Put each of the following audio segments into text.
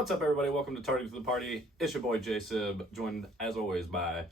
What's up, everybody? Welcome to Tardy to the Party. It's your boy J Sib, joined as always by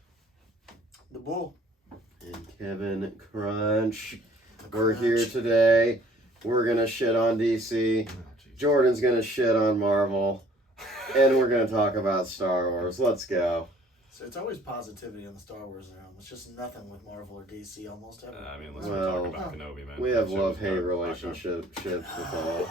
The Bull. And Kevin Crunch. We're Crunch. here today. We're going to shit on DC. Jordan's going to shit on Marvel. And we're going to talk about Star Wars. Let's go. So it's always positivity in the Star Wars realm. It's just nothing with Marvel or DC almost ever. I mean, let's Well, talk about Kenobi, man. We have That show was love-hate dark. relationships with all.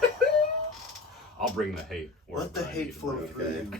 I'll bring the hate. Let the hate flow through Okay. you.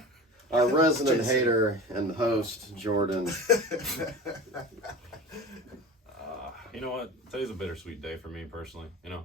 Our resident Jason. hater and host, Jordan. You know what? Today's a bittersweet day for me personally. You know,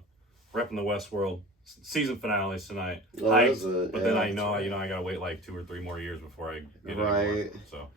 repping the Westworld season finales tonight. Oh, Hyped, is it? but Yeah. then I gotta wait like 2 or 3 more years before I get Right. anymore. So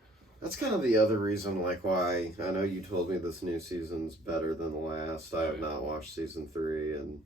That's kind of the other reason, like, why I know you told me this new season's better than the last. I have not watched season 3, and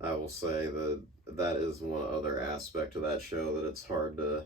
I will say that is one other aspect of that show that it's hard to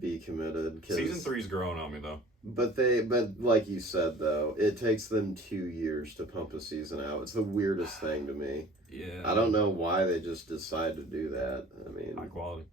be committed. season 3's growing on me though. But like you said though, it takes them 2 years to pump a season out. It's the weirdest thing to me. Yeah. I don't know why they just decide to do that. I mean, High quality.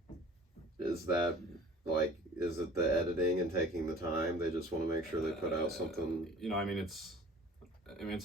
is it the editing and taking the time? They just want to make sure they put out something. You know, I mean, it's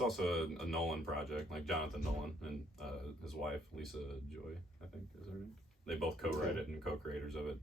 also a Nolan project, like Jonathan Nolan and his wife Lisa Joy, I think is her name. They both co-write it and co-creators of it.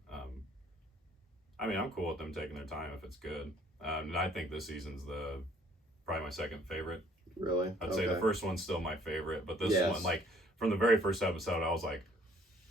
I mean, I'm cool with them taking their time if it's good. And I think this season's probably my second favorite. Really? I'd say the first one's still my favorite, but this Yes. one, like from the very first episode, I was like,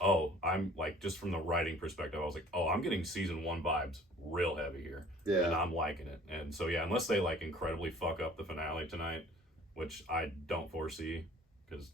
oh, I'm like, just from the writing perspective, I was like, oh, I'm getting season 1 vibes real heavy here. And Yeah. I'm liking it. And so, yeah, unless they like incredibly fuck up the finale tonight, which I don't foresee, because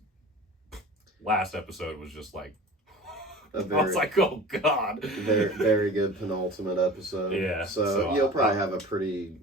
last episode was just like, A I very, was like, oh God. very good penultimate episode. Yeah, So, so you'll probably have a pretty.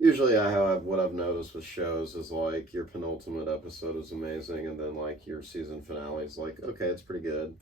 Usually, what I've noticed with shows is like your penultimate episode is amazing, and then like your season finale is like, okay, it's pretty good.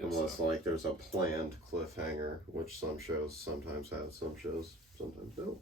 Unless like there's a planned cliffhanger, which some shows sometimes have, some shows sometimes don't.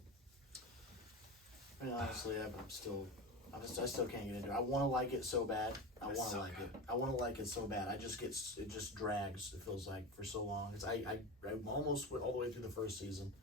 I mean, honestly, I still can't get into it. I want to like it so bad. I want to like it so bad. It just drags. It feels like for so long. I'm almost all the way through the first season,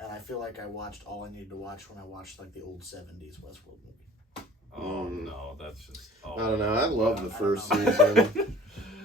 and I feel like I watched all I needed to watch when I watched like the old '70s Westworld movie. Oh no, that's just. Oh, I don't know. I love the first season.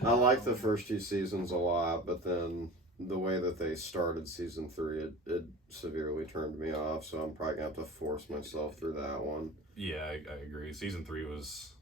I like the first 2 seasons a lot, but then the way that they started season 3, it severely turned me off. So I'm probably gonna have to force myself through that one. Yeah, I agree. Season 3 was,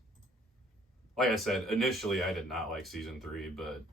like I said, initially I did not like season 3, but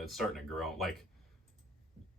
it's starting to grow. Like,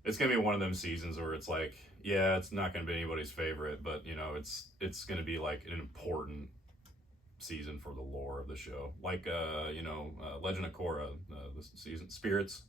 it's gonna be one of them seasons where it's like, yeah, it's not gonna be anybody's favorite, but you know, it's gonna be like an important season for the lore of the show. Like, Legend of Korra, the season Spirits.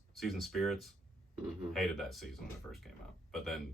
Mm-hmm. Hated that season when it first came out, but then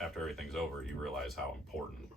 after everything's over, you realize how important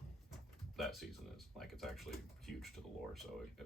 that season is. Like, it's actually huge to the lore, so I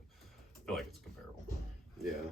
feel like it's comparable. Yeah.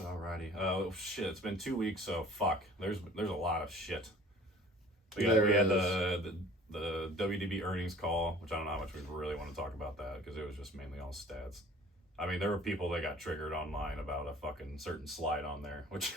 Alrighty. Oh shit! It's been 2 weeks, so fuck. There's a lot of shit. We There had is. the WDB earnings call, which I don't know how much we really want to talk about that because it was just mainly all stats. I mean, there were people that got triggered online about a fucking certain slide on there, which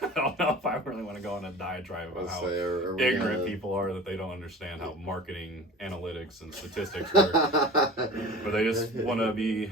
I don't know if I really want to go on a diatribe about how ignorant people are that they don't understand how marketing analytics and statistics work. But they just want to be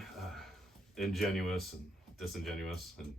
ingenuous and disingenuous and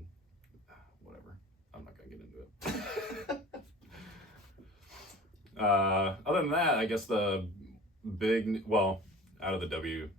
whatever. I'm not going to get into it. Other than that, I guess the big, out of the W.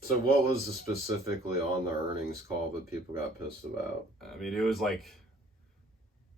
So what was specifically on the earnings call that people got pissed about? I mean, it was like,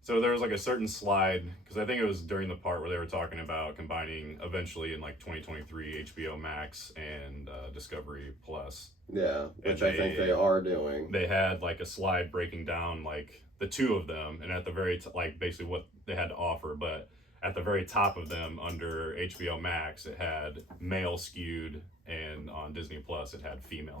so there was like a certain slide, because I think it was during the part where they were talking about combining eventually in like 2023 HBO Max and Discovery Plus. Yeah, which I think they are doing. They had like a slide breaking down like the two of them, and at the very like basically what they had to offer, but at the very top of them under HBO Max it had male skewed, and on Disney Plus it had female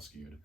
skewed.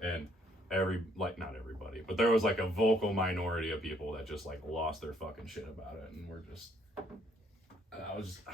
And not everybody, but there was like a vocal minority of people that just like lost their fucking shit about it, and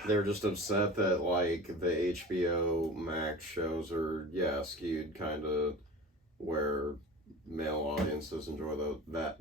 They were just upset that like the HBO Max shows are skewed kind of where male audience audiences enjoy that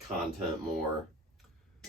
content more.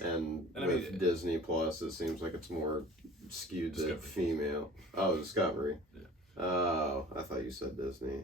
And I with mean, Disney Plus, it seems like it's more skewed to Discovery. female. Oh, Discovery. Yeah. Oh, I thought you said Disney.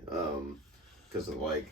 Because of like,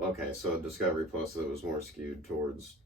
okay, so Discovery Plus, it was more skewed towards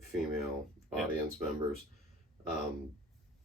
female audience members.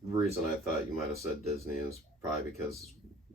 Reason I thought you might have said Disney is probably because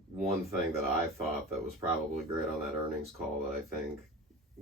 one thing that I thought that was probably great on that earnings call that I think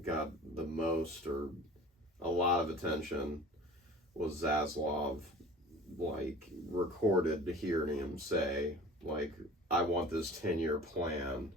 got the most or a lot of attention was Zaslav, like, recorded hearing him say, like, I want this 10-year plan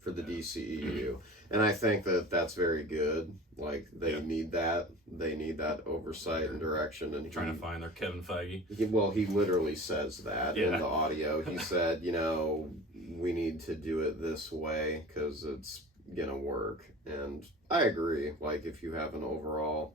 for the DCEU. And I think that that's very good. Like, they need that. They need that oversight and direction. And Trying to find their Kevin Feige. He literally says that in the audio. He said, we need to do it this way because it's going to work. And I agree. Like, if you have an overall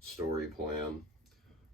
story plan.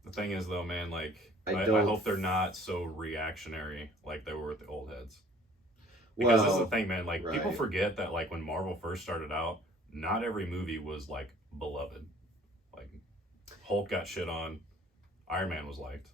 The thing is, though, man, like, I don't hope they're not so reactionary like they were with the old heads. Because this is the thing, man. Like, people forget that, like, when Marvel first started out, not every movie was, like, beloved. Like, Hulk got shit on. Iron Man was liked.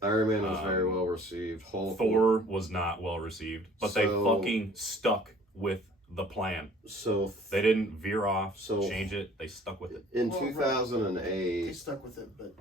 Iron Man was very well received. Thor was not well received. But they fucking stuck with the plan. So they didn't veer off, change it. They stuck with it. In 2008... They stuck with it, but,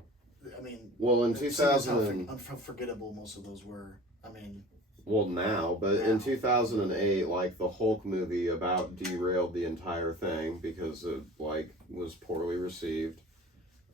I mean... Well, in 2000... How unforgettable most of those were. I mean... Well, now, but in 2008, like, the Hulk movie about derailed the entire thing because it, like, was poorly received.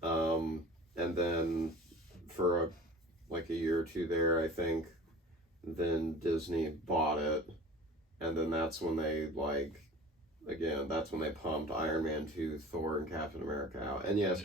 And then for, a year or two there, I think, then Disney bought it. And then that's when they, like, again, that's when they pumped Iron Man 2, Thor, and Captain America out. And yes,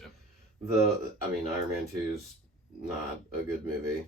Iron Man 2 is not a good movie.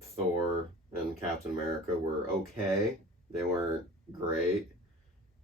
Thor and Captain America were okay. They weren't great.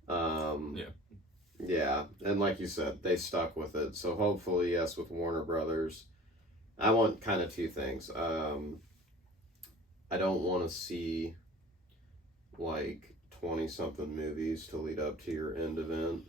Yeah, and like you said, they stuck with it. So hopefully, yes, with Warner Brothers, I want kind of two things. I don't want to see, like, 20-something movies to lead up to your end event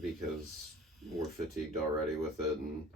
because we're fatigued already with it, and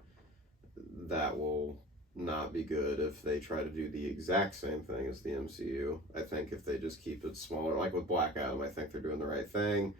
that will not be good if they try to do the exact same thing as the MCU. I think if they just keep it smaller, like with Black Adam, I think they're doing the right thing.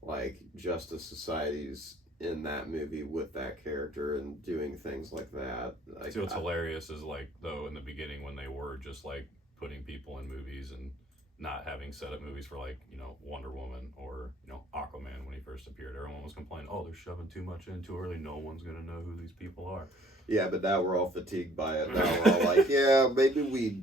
Like, Justice Society's in that movie with that character and doing things like that. See, what's hilarious is, like, though, in the beginning when they were just, like, putting people in movies and not having set up movies for, like, Wonder Woman or, Aquaman when he first appeared, everyone was complaining, oh, they're shoving too much in too early. No one's going to know who these people are. Yeah, but now we're all fatigued by it. Now we're all like, yeah, maybe we,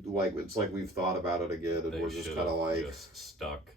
like, it's like we've thought about it again, and we're just kind of like... just stuck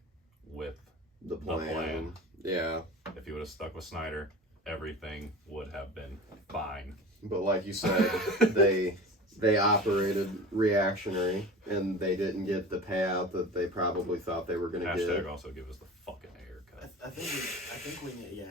with the plan. Yeah. If you would have stuck with Snyder, everything would have been fine. But like you said, they operated reactionary, and they didn't get the payout that they probably thought they were going to get. # also give us the fucking haircut. I think we need,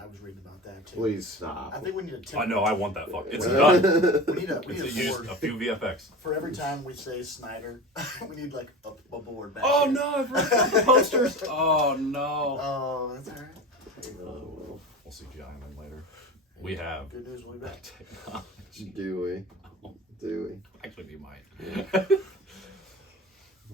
I was reading about that too. Please stop. I think we need a tip. I know, I want that fuck. It's done. we need a board. A few VFX. For every time we say Snyder, we need like a board back. Oh here. no, I've read the posters. Oh no. Oh, that's alright. We'll CGI them later. We have good news. We'll be back. technology. Do we? Actually, we might.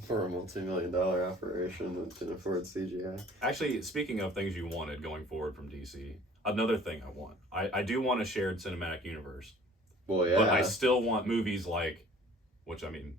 For a multi-million-dollar operation that can afford CGI. Actually, speaking of things you wanted going forward from DC, another thing I want. I do want a shared cinematic universe. Well, yeah. But I still want movies like, which I mean,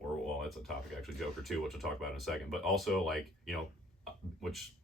it's a topic actually, Joker 2, which we'll talk about in a second. But also like, which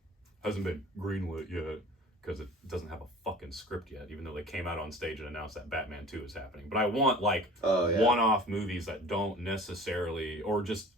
hasn't been greenlit yet because it doesn't have a fucking script yet, even though they came out on stage and announced that Batman 2 is happening. But I want like one-off movies that don't necessarily, or just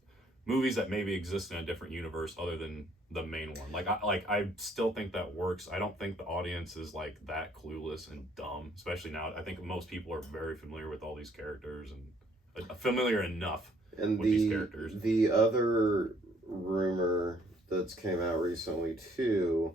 movies that maybe exist in a different universe other than the main one. I still think that works. I don't think the audience is like that clueless and dumb, especially now. I think most people are very familiar with all these characters and familiar enough with these characters. The other rumor that's came out recently too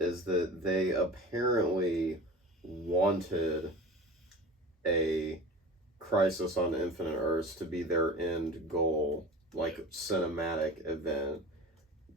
is that they apparently wanted a Crisis on Infinite Earths to be their end goal, like cinematic event.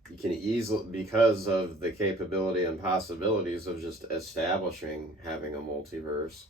you can easily, because of the capability and possibilities of just establishing having a multiverse,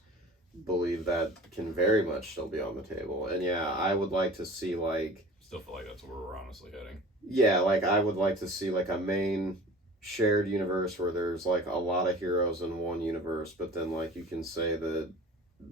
believe that can very much still be on the table. And yeah, I would like to see like, Still feel like that's where we're honestly heading. yeah, like I would like to see like a main shared universe where there's like a lot of heroes in one universe, but then like you can say that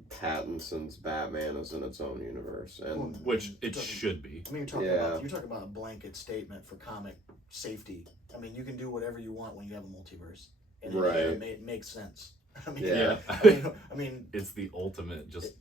Pattinson's Batman is in its own universe, and Which it should be. I mean, Yeah. you're talking about a blanket statement for comic safety. I mean, you can do whatever you want when you have a multiverse, and Right. it makes sense. I mean, Yeah. I mean, It's the ultimate just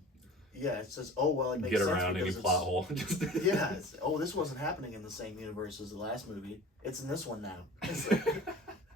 yeah. It says, oh well, it makes get sense around any because plot hole. Just yeah. Oh, this wasn't happening in the same universe as the last movie. It's in this one now. It's like,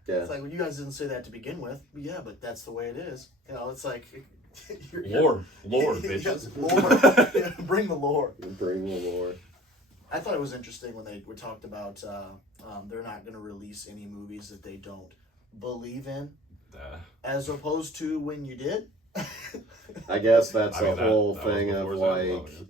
yeah, it's like, well, you guys didn't say that to begin with. Yeah, but that's the way it is. You know, it's like lore, Yes, bitches. lore. Yeah, bring the lore. bring the lore. I thought it was interesting when they were talked about they're not going to release any movies that they don't believe in, as opposed to when you did. I guess that's I mean, a that whole was thing of before like Zaslav,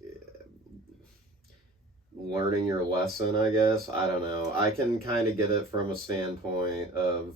learning your lesson. I guess I don't know. I can kind of get it from a standpoint of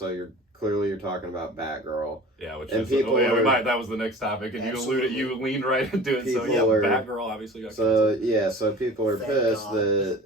you're clearly talking about Batgirl. Yeah, which And is people that was the next topic, and Absolutely. you leaned right into it. So People yeah, are- Batgirl obviously got So canceled. yeah, so people are Thank pissed God. that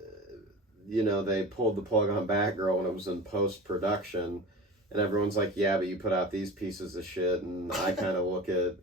they pulled the plug on Batgirl when it was in post production, and everyone's like, yeah, but you put out these pieces of shit, and I kind of look at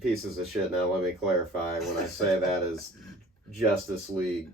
pieces of shit. Now let me clarify, when I say that is Justice League.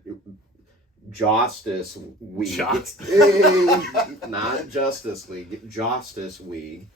Justice League. Not Justice League. Justice League.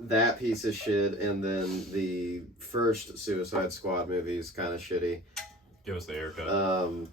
That piece of shit, and then the first Suicide Squad movie is kind of shitty. Give us the haircut.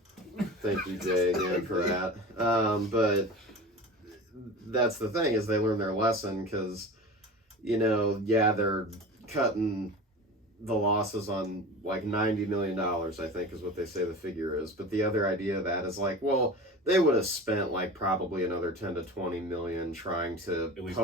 Thank you, Jay, again for that. But that's the thing, is they learn their lesson, because, they're cutting the losses on like $90 million, I think is what they say the figure is. But the other idea of that is like, well, they would have spent like probably another 10 to 20 million trying to At least-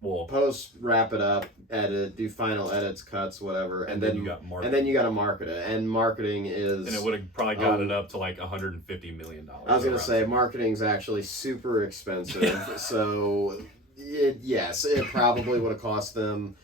post wrap it up, edit, do final edits, cuts, whatever, and then you got marketing. and then you got to market it, and marketing is, and it would have probably got it up to like $150 million. I was gonna say marketing's actually super expensive, so it probably would have cost them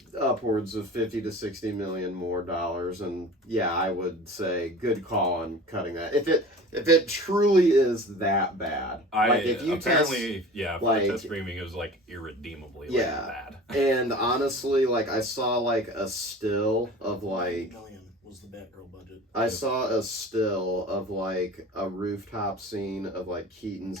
upwards of 50 to 60 million more dollars, and yeah, I would say good call on cutting that. If it truly is that bad, like if you apparently for like- the test screaming, it was like irredeemably bad. and honestly, like I saw like a still of like. $1 million was the Batgirl budget. I saw a still of like a rooftop scene of like Keaton's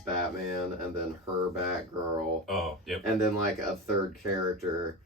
Batman and then her Batgirl Oh, yep. and then like a third character,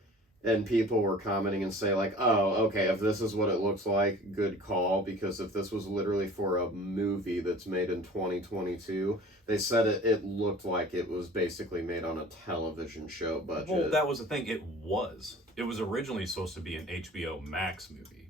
and people were commenting and say like, oh, okay, if this is what it looks like, good call, because if this was literally for a movie that's made in 2022, they said it looked like it was basically made on a television show budget. Well, that was the thing. It was originally supposed to be an HBO Max movie,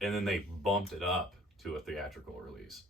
and then they bumped it up to a theatrical release,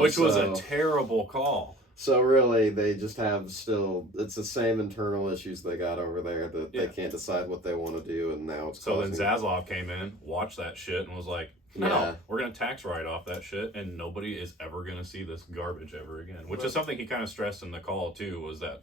which was a terrible call. So really, they just have it's the same internal issues they got over there that they Yeah. can't decide what they want to do, and now it's So then causing- Zaslav came in, watched that shit, and was like, no, Yeah. we're going to tax write off that shit, and nobody is ever going to see this garbage ever again. Which Right. is something he kind of stressed in the call, too, was that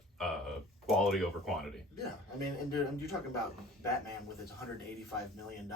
quality over quantity. Yeah, I mean, and you're talking about Batman with its $185 million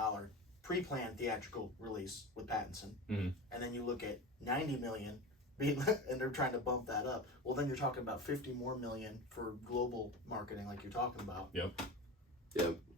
pre-planned theatrical release with Pattinson, Mhm. and then you look at $90 million being, and they're trying to bump that up. Well, then you're talking about $50 more million for global marketing, like you're talking about. Yep.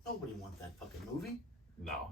Nobody wants that fucking movie. No,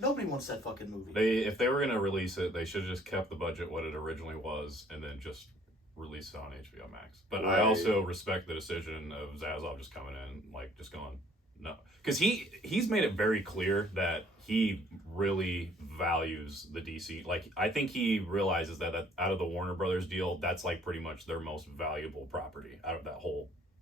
Nobody wants that fucking movie. if they were going to release it, they should have just kept the budget what it originally was, and then just release it on HBO Max. But I Right. also respect the decision of Zaslav just coming in, like, just going, no. Because he's made it very clear that he really values the DC. Like, I think he realizes that out of the Warner Brothers deal, that's, like, pretty much their most valuable property out of that whole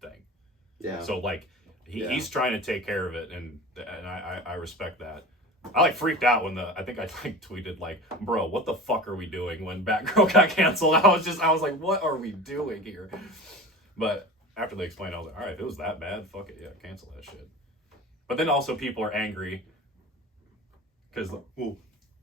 thing. yeah. So, like, Yeah. he's trying to take care of it, and I respect that. I like freaked out when I think I like tweeted like, bro, what the fuck are we doing when Batgirl got canceled? I was like, what are we doing here? But after they explained, I was like, all right, if it was that bad, fuck it, yeah, cancel that shit. But then also people are angry because, well,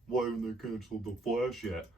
why haven't they canceled The Flash yet?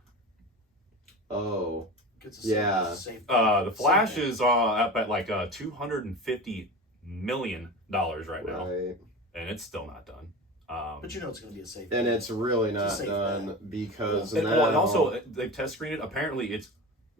Oh, Gets Yeah. safe. The Flash Same thing. is up at like $250 million right now, Right. and it's still not done. But you know it's going to be a safe. And bet. it's really It's a not safe done bet. because and, now... and also they test screened it. Apparently, it's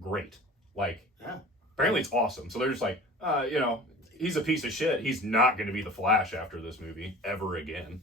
great. Like, Yeah. apparently it's awesome. So they're just like, you know, he's a piece of shit. He's not going to be the Flash after this movie ever again.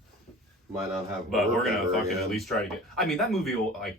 might not have But work we're gonna ever fucking again. at least try to get. I mean, that movie will like.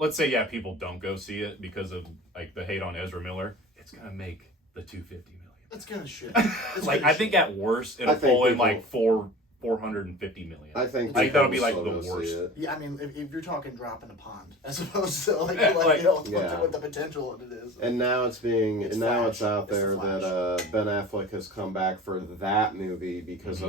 Let's say people don't go see it because of like the hate on Ezra Miller. It's gonna make the $250 million. It's going to shit. It's Like gonna I think shit. at worst it'll I think pull in people- like $450 million. I think that'll be people like still the go see worst. it. Yeah, I mean, if you're talking drop in a pond, as opposed to like, Yeah, like- you know, Yeah. what the potential it is. And now it's being It's now Flash. it's out It's the there that Ben Affleck has come back for that movie because Mhm.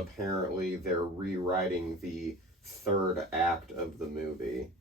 apparently they're rewriting the third act of the movie.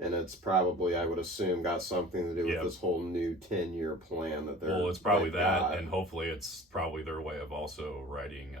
And it's probably, I would assume, got something to do with Yep. this whole new 10-year plan that they're. Well, it's probably they've that, got. and hopefully it's probably their way of also writing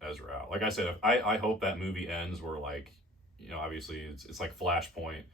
Ezra out. Like I said, I hope that movie ends where like, you know, obviously it's like Flashpoint.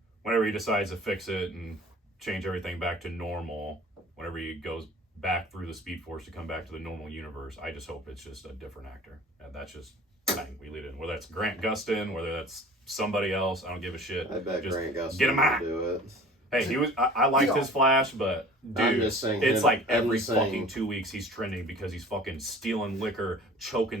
Whenever he decides to fix it and change everything back to normal, whenever he goes back through the Speed Force to come back to the normal universe, I just hope it's just a different actor, and that's just bang, we lead in. Whether that's Grant Gustin, whether that's somebody else, I don't give a shit. I bet Just Grant Gustin get him would out. do it. Hey, I liked Yeah. his Flash, but I'm dude, just saying it's him- like I'm every just saying- fucking 2 weeks he's trending because he's fucking stealing liquor, choking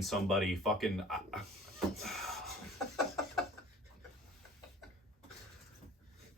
somebody, fucking.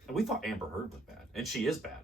And we thought Amber Heard was bad, and she is bad.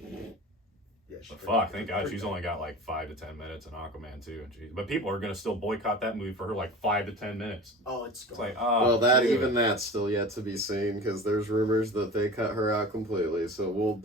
Yeah, she's But pretty- fuck, thank God pretty she's bad. only got like 5 to 10 minutes in Aquaman too. Jeez. But people are gonna still boycott that movie for her like 5 to 10 minutes. Oh, it's It's gone. like, oh, Well, that dude. even that's still yet to be seen because there's rumors that they cut her out completely. So we'll.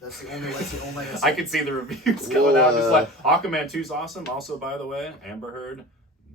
That's the only. That's the only. I can see the reviews coming Well, out. Just like Aquaman 2's awesome. Also, by the way, Amber Heard,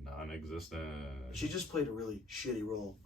non-existent. She just played a really shitty role.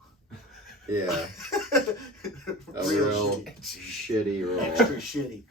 Yeah, a real real shitty. shitty role. Extra shitty.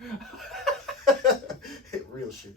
Real shitty.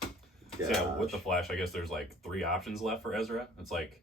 So, yeah, with Gosh. the Flash, I guess there's like 3 options left for Ezra. It's like,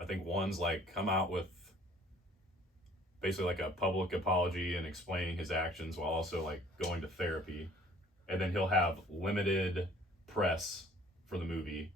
I think one's like come out with basically like a public apology and explaining his actions while also like going to therapy, and then he'll have limited press for the movie.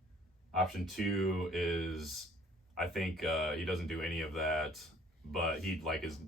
Option 2 is, I think he doesn't do any of that, but he like is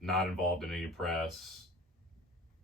not involved in any press,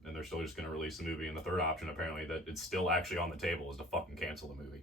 and they're still just going to release the movie. And the third option, apparently, that it's still actually on the table, is to fucking cancel the movie.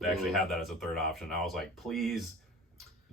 They actually had that as a third option. And I was like, please,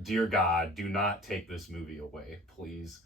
dear God, do not take this movie away, please.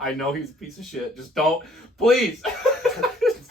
I know he's a piece of shit. Just don't, please.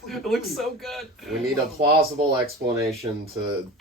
It looks so good. We need a plausible explanation to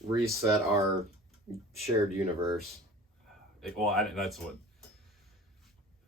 reset our shared universe.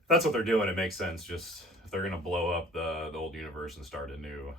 That's what they're doing. It makes sense. Just if they're gonna blow up the old universe and start a new,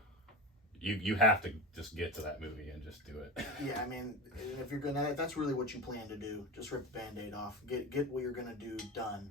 you have to just get to that movie and just do it. Yeah, I mean, if you're gonna, that's really what you plan to do. Just rip the Band-Aid off. Get what you're gonna do done,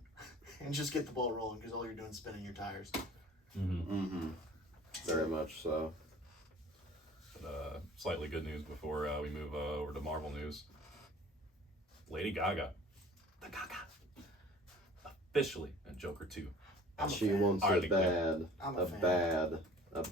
and just get the ball rolling because all you're doing is spinning your tires. Mm-hmm. Very much so. But, slightly good news before we move over to Marvel news. Lady Gaga, the Gaga, officially in Joker 2. I'm a She fan. wants Harley a Quinn. I'm a a fan.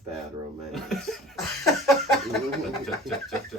bad romance.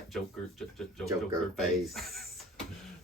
Joker Joker face.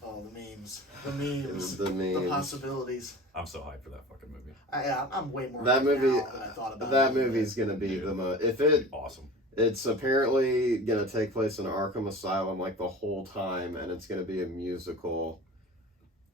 Oh, the memes, the memes, The memes. possibilities. I'm so hyped for that fucking movie. I'm way more. That hyped movie, now than I thought about that it. movie's gonna be the most. If It's awesome. it's apparently gonna take place in Arkham Asylum like the whole time, and it's gonna be a musical.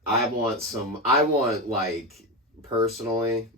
I want like personally,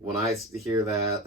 when I hear that,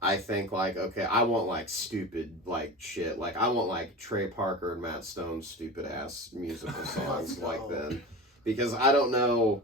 I think like, okay, I want like stupid like shit. Like I want like Trey Parker and Matt Stone's stupid ass musical songs like go. then, because I don't know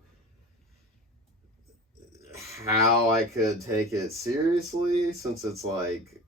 how I could take it seriously since it's like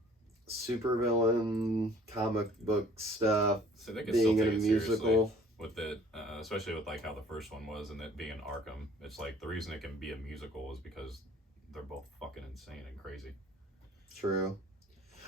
supervillain comic book stuff So they can being still in take a it seriously musical. with it, especially with like how the first one was and it being Arkham. It's like the reason it can be a musical is because they're both fucking insane and crazy. True.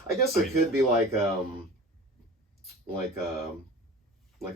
I guess I it mean- could be like a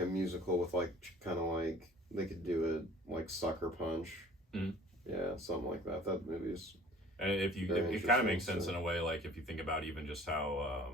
musical with like kind of like they could do it like Sucker Punch. Mhm. Yeah, something like that. That movie's And if you, Very it kind of makes interesting sense stuff. in a way, like if you think about even just how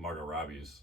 Margot Robbie's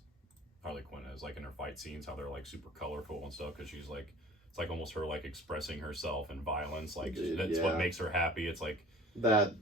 Harley Quinn is, like in her fight scenes, how they're like super colorful and stuff, because she's like, it's like almost her like expressing herself in violence, like Dude, that's yeah. what makes her happy. It's like the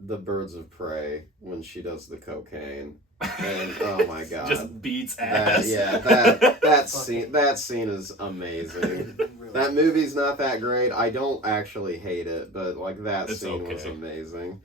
Birds of Prey when she does the cocaine, and oh my god, just beats ass. that scene is amazing. Really. That movie's not that great. I don't actually hate it, but like that It's scene was okay. amazing.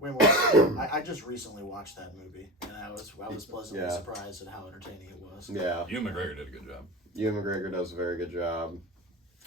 Wait, I just recently watched that movie, and I was pleasantly Yeah. surprised at how entertaining it was. Yeah, Ewan McGregor did a good job. Ewan McGregor does a very good job.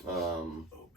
Obi-Wan.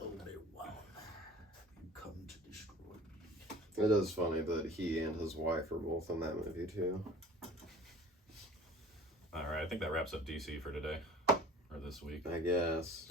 Obi-Wan. You come to destroy me. It is funny that he and his wife are both in that movie too. All right, I think that wraps up DC for today or this week. I guess.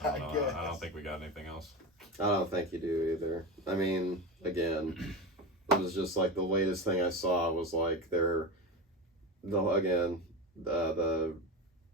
I don't know. guess. I don't think we got anything else. I don't think you do either. I mean, again, it was just like the latest thing I saw was like the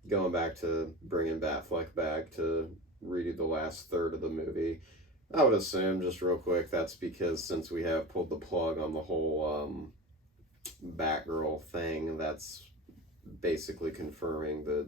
going back to bringing Batfleck back to redo the last third of the movie. I would assume, just real quick, that's because since we have pulled the plug on the whole Batgirl thing, that's basically confirming that,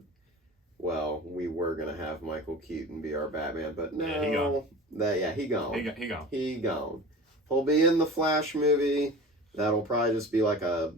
well, we were going to have Michael Keaton be our Batman, but no. Yeah, he gone. He gone. He gone. He gone. He'll be in the Flash movie. That'll probably just be like a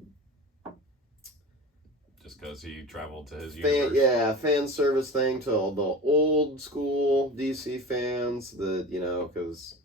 Just because he traveled to his universe. fan service thing to the old school DC fans that, because,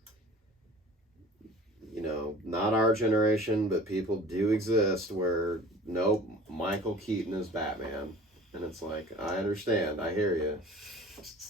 not our generation, but people do exist where, nope, Michael Keaton is Batman. And it's like, I understand. I hear you.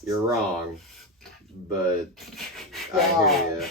You're wrong. But I hear you.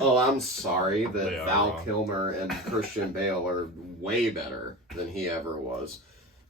Oh, I'm sorry that They are Val wrong. Kilmer and Christian Bale are way better than he ever was.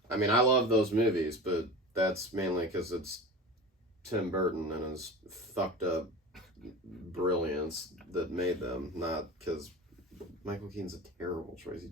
I mean, I love those movies, but that's mainly because it's Tim Burton and his fucked up brilliance that made them, not because Michael Keaton's a terrible choice. He's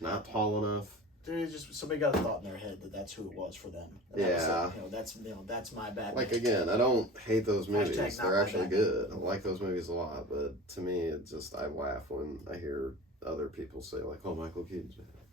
not tall enough. Dude, just somebody got a thought in their head that that's who it was for them. And Yeah. that was that's my Batman. Like, again, I don't hate those movies. Hashtag not They're my actually Batman. good. I like those movies a lot, but to me, it just, I laugh when I hear other people say, like, oh, Michael Keaton's Batman.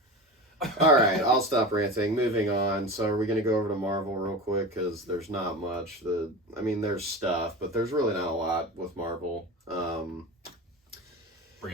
All right, I'll stop ranting. Moving on. So, are we going to go over to Marvel real quick? Because there's not much. There's stuff, but there's really not a lot with Marvel. Bring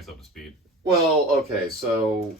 us up to speed. Well, okay, so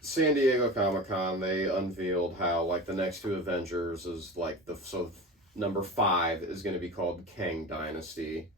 San Diego Comic-Con, they unveiled how, like, the next two Avengers is, like, number 5 is going to be called Kang Dynasty.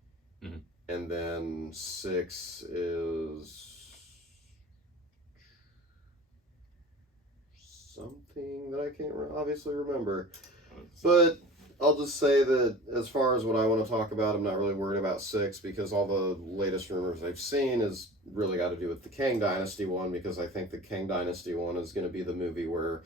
Mhm. And then 6 is something that I can't obviously remember. But I'll just say that as far as what I want to talk about, I'm not really worried about 6 because all the latest rumors I've seen has really got to do with the Kang Dynasty one, because I think the Kang Dynasty one is going to be the movie where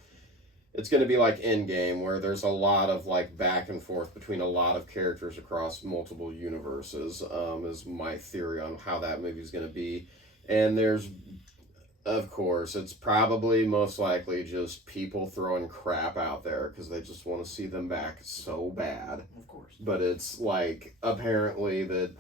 it's going to be like Endgame, where there's a lot of like back and forth between a lot of characters across multiple universes, is my theory on how that movie is going to be. And there's, of course, it's probably most likely just people throwing crap out there because they just want to see them back so bad. Of course. But it's like apparently that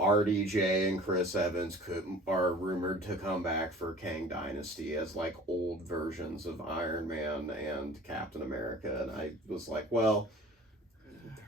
RDJ and Chris Evans are rumored to come back for Kang Dynasty as like old versions of Iron Man and Captain America. And I was like, well,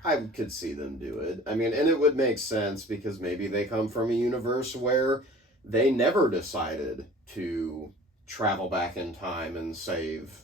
I could see them do it. I mean, and it would make sense because maybe they come from a universe where they never decided to travel back in time and save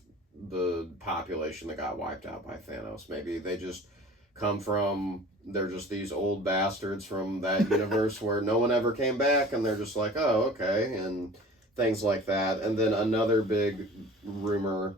the population that got wiped out by Thanos. Maybe they just come from, they're just these old bastards from that universe where no one ever came back, and they're just like, oh, okay, and things like that. And then another big rumor.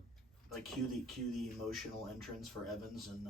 Like cue the emotional entrance for Evans and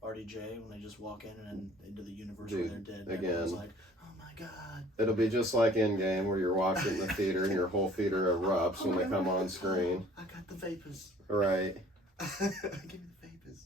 RDJ when they just walk in and into the universe where they're dead. Again. Everyone's like, oh my god. It'll be just like Endgame, where you're watching the theater and your whole theater erupts when they come on screen. I got the vapors. Right. Give me the vapors.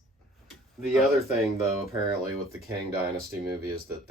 The other thing, though, apparently with the Kang Dynasty movie is that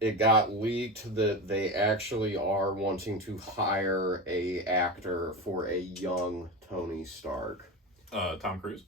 it got leaked that they actually are wanting to hire a actor for a young Tony Stark. Tom Cruise.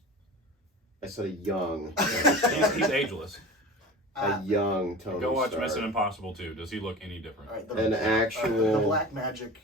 I said a young. He's ageless. A young Tony Go watch Stark. Mission Impossible 2. Does he look any different? All right, An the actual black magic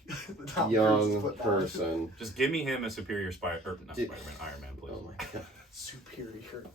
Tom Cruise young put down. person. Just give me him as superior Spider-Man, Iron Man, please. Oh my god. Superior.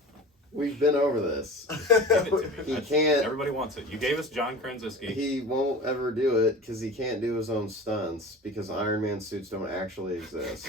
We've been over this. Give it to me. He can't. Everybody wants it. You gave us John Krasinski. He won't ever do it because he can't do his own stunts because Iron Man suits don't actually exist.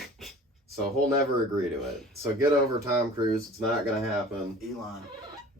So he'll never agree to it. So get over Tom Cruise. It's not going to happen. Elon,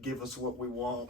give us what we want.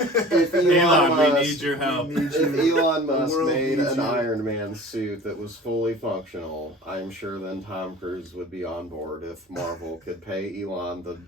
If Elon Elon, we Musk- need your help. We need If you. Elon Musk world made needs an you. Iron Man suit that was fully functional, I'm sure then Tom Cruise would be on board if Marvel could pay Elon the $1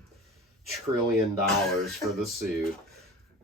trillion for the suit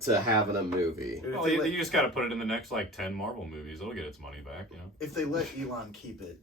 to have in a movie. Dude, Well, you just got to put it in the next 10 Marvel movies. It'll get its money back, you know. if they let Elon keep it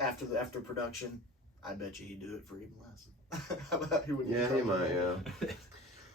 after production, I bet you he'd do it for even less. How about he wouldn't? Yeah, he might, yeah.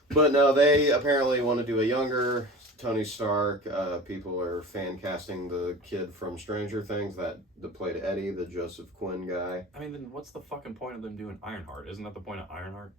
But no, they apparently want to do a younger Tony Stark. People are fan casting the kid from Stranger Things that played Eddie, the Joseph Quinn guy. I mean, then what's the fucking point of them doing Ironheart? Isn't that the point of Ironheart?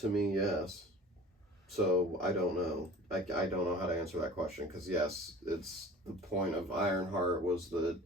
To me, yes. So I don't know. I don't know how to answer that question because yes, it's the point of Ironheart was that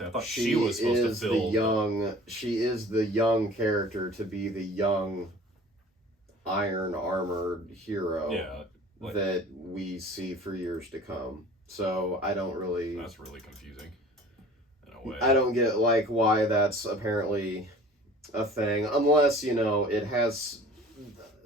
I thought she was supposed to fill. She is the young character to be the young iron armored hero. Yeah. That we see for years to come. So I don't really. That's really confusing. In a way. I don't get why that's apparently a thing, unless it has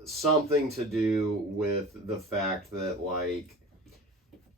something to do with the fact that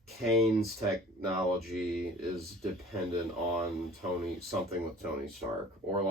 Kane's technology is dependent on something with Tony Stark, or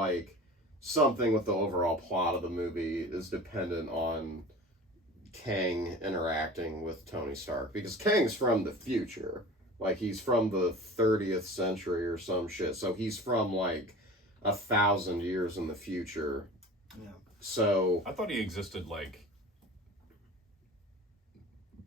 something with the overall plot of the movie is dependent on Kang interacting with Tony Stark, because Kang's from the future. He's from the 30th century or some shit. So he's from 1,000 years in the future. Yeah. So I thought he existed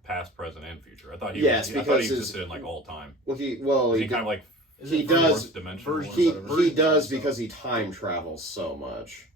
past, present, and future. I thought he Yes, I thought because he existed in all time. he kind of he does fourth dimensional. he does because he time travels so much,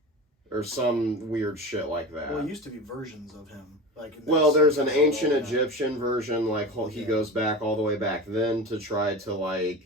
or some weird shit like that. Well, it used to be versions of him. Well, there's an ancient Yeah. Egyptian version, he goes back all the way back then to try to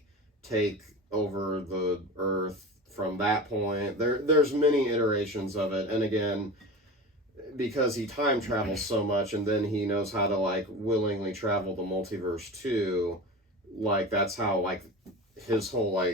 take over the earth from that point. There's many iterations of it, and again, because he time travels so much, and then he knows how to willingly travel the multiverse too. That's how his whole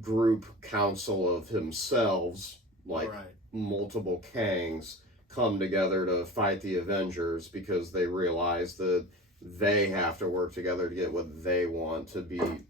group council of himself, Right. multiple Kangs, come together to fight the Avengers because they realize that they have to work together to get what they want to beat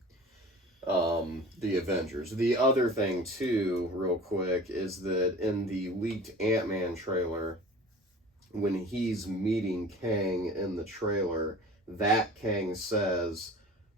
the Avengers. The other thing too, real quick, is that in the leaked Ant-Man trailer, when he's meeting Kang in the trailer, that Kang says,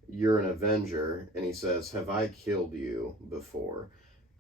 "You're an Avenger," and he says, "Have I killed you before?"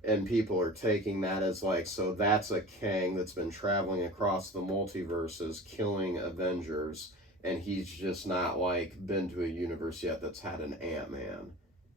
And people are taking that as so that's a Kang that's been traveling across the multiverses, killing Avengers, and he's just not been to a universe yet that's had an Ant-Man.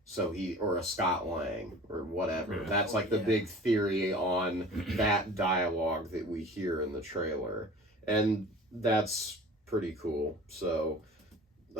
So or a Scott Lang, or whatever. Yeah. That's the big theory on that dialogue that we hear in the trailer. And that's pretty cool. So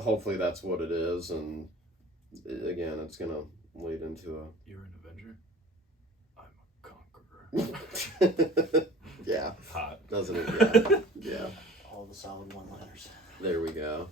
hopefully that's what it is, and again, it's gonna lead into You're an Avenger? I'm a conqueror. yeah, Hot. doesn't it? Yeah. All the solid one-liners. There we go.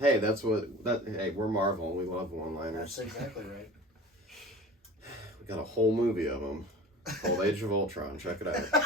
Hey, hey, we're Marvel. We love one-liners. That's exactly right. We got a whole movie of them called Age of Ultron. Check it out.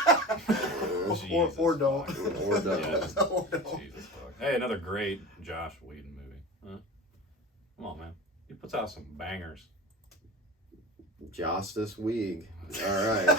Or don't. fuck. Or don't. Yeah. Or don't. Jesus fuck. Hey, another great Josh Whedon movie. Huh? Come on, man. He puts out some bangers. Justice Week. All right.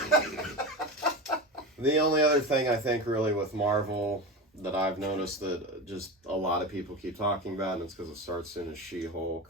The only other thing I think really with Marvel that I've noticed that just a lot of people keep talking about, and it's because it starts soon, is She-Hulk.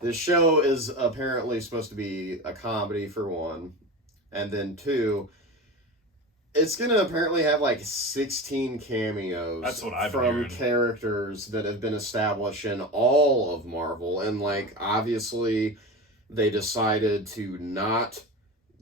This show is apparently supposed to be a comedy for one, and then two, it's gonna apparently have 16 cameos. That's what I've from heard. Characters that have been established in all of Marvel, and obviously they decided to not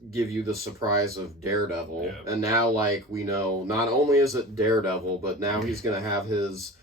give you the surprise of Daredevil. Yeah. And now, like, we know not only is it Daredevil, but now he's going to have his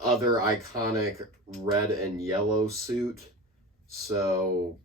other iconic red and yellow suit. So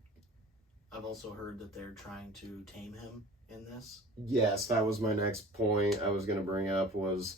I've also heard that they're trying to tame him in this. yes, that was my next point I was going to bring up was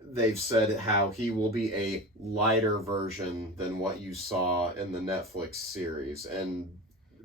they've said how he will be a lighter version than what you saw in the Netflix series. And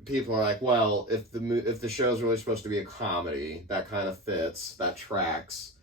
people are like, well, if the show's really supposed to be a comedy, that kind of fits, that tracks.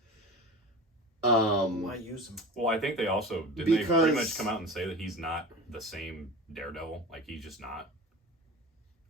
Why use him? Well, I think they also did they pretty much come out and say that he's not the same Daredevil. Like he's just not.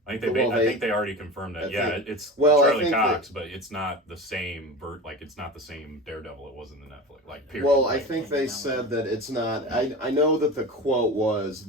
I think I think they already confirmed that. It's Charlie Cox, but it's not the same. It's not the same Daredevil it was in the Netflix. Like period. Well, I think they said that it's not. I know that the quote was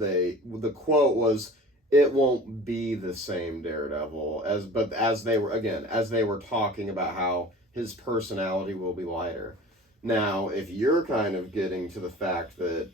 it won't be the same Daredevil as they were talking about how his personality will be lighter. Now, if you're kind of getting to the fact that,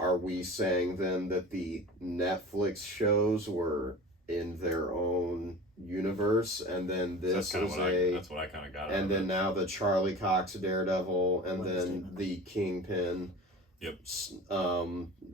are we saying then that the Netflix shows were in their own universe, and then this so that's what I kind of got. And then now the Charlie Cox Daredevil, and then statement. the Kingpin. Yep.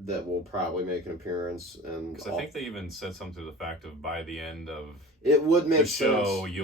That will probably make an appearance, and because I think they even said something to the fact of by the end of it would make the show, sense.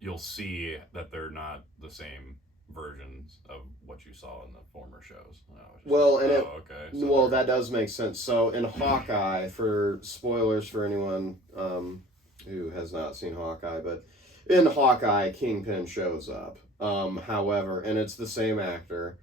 you'll see that they're not the same versions of what you saw in the former shows. Well, like, and okay. So well, that does make sense. So in Hawkeye, for spoilers for anyone who has not seen Hawkeye, but in Hawkeye, Kingpin shows up. However, and it's the same actor.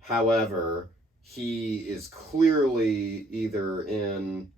However, he is clearly either in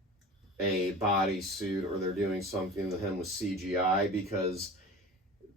a bodysuit or they're doing something to him with CGI because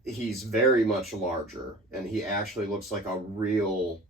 he's very much larger and he actually looks like a real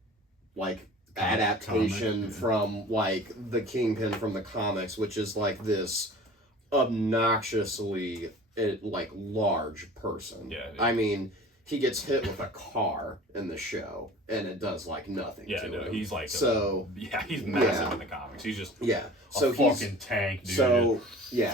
adaptation from like the Kingpin from the comics, which is like this obnoxiously large person. Yeah. I mean, he gets hit with a car in the show and it does like nothing to him. He's like he's massive in the comics. He's just so he's fucking tank, dude.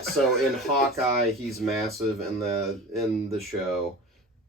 So in Hawkeye he's massive in the show.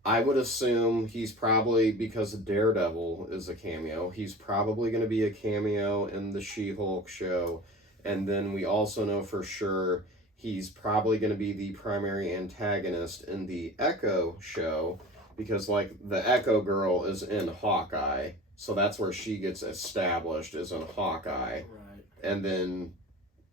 I would assume he's probably, because Daredevil is a cameo, he's probably going to be a cameo in the She-Hulk show. And then we also know for sure he's probably going to be the primary antagonist in the Echo show, because like the Echo Girl is in Hawkeye, so that's where she gets established, is in Hawkeye. Right. And then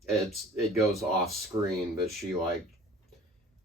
it goes off screen, but she like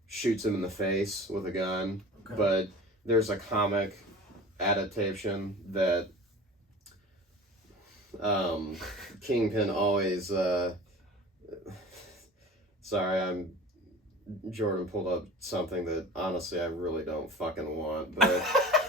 shoots him in the face with a gun. Okay. But there's a comic adaptation that Kingpin always sorry, Jordan pulled up something that honestly I really don't fucking want, but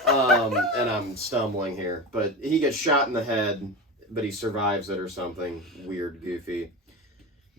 and I'm stumbling here, but he gets shot in the head, but he survives it or something weird, goofy.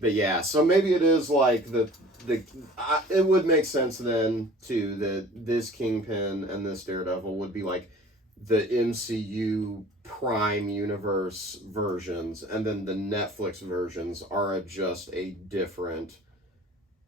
But yeah, so maybe it is like it would make sense then too that this Kingpin and this Daredevil would be like the MCU Prime Universe versions, and then the Netflix versions are just a different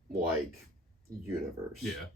like universe. Yeah,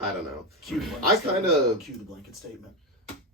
I don't know. Cue the blanket statement.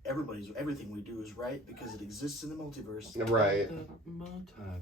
Everything we do is right because it exists in the multiverse. Right. Multiverse.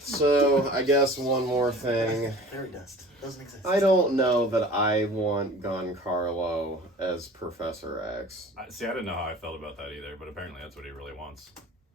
So I guess one more thing. Fairy dust doesn't exist. I don't know that I want Giancarlo as Professor X. I didn't know how I felt about that either, but apparently that's what he really wants.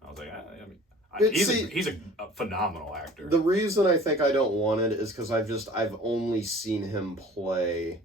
I was like, he's a phenomenal actor. The reason I think I don't want it is because I've only seen him play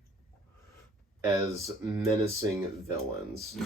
as menacing villains.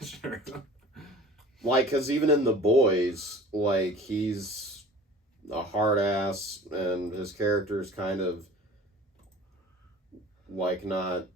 Sure. Like, because even in The Boys, like, he's a hard ass, and his character is kind of, like, not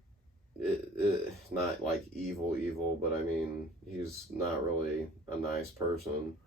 like evil, but I mean, he's not really a nice person.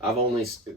I've only seen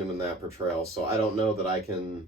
him in that portrayal, so I don't know that I can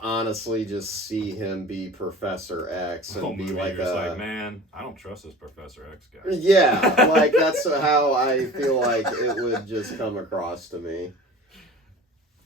honestly just see him be Professor X and be like man, I don't trust this Professor X guy. Yeah, like that's how I feel like it would just come across to me.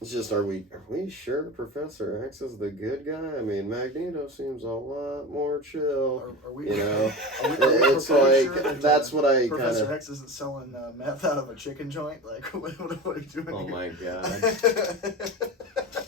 It's just, are we sure Professor X is the good guy? I mean, Magneto seems a lot more chill. Are we? You know, are we it's pretty like sure that, that's what I kind Professor of. X isn't selling meth out of a chicken joint. Like, what are you doing? Oh here? my god!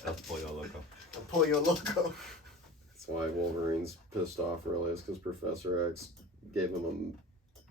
El Pollo Loco. El Pollo Loco. That's why Wolverine's pissed off really, is because Professor X gave him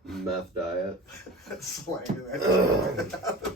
a meth diet. Slanging that.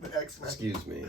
The X-Men. Excuse me.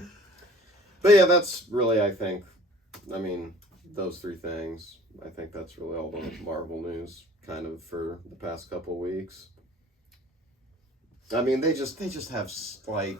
But yeah, that's really, I think, I mean, those three things. I think that's really all the Marvel news kind of for the past couple weeks. I mean, they just have like,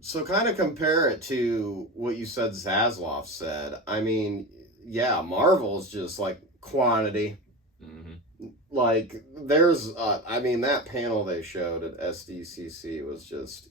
so kind of compare it to what you said Zaslav said. I mean, yeah, Marvel's just like quantity. Mm-hmm. Like, there's, I mean, that panel they showed at SDCC was just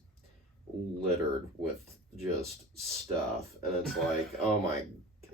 littered with just stuff, and it's like, oh my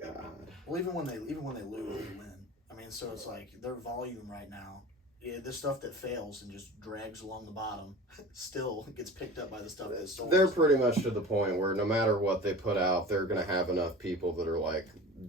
god. Well, even when they lose, they win. I mean, so it's like their volume right now. Yeah, the stuff that fails and just drags along the bottom still gets picked up by the stuff that soars. They're pretty much to the point where no matter what they put out, they're gonna have enough people that are like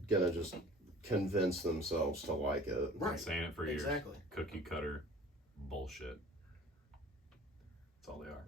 gonna just convince themselves to like it. Been saying it for years. Exactly. Cookie cutter bullshit. That's all they are.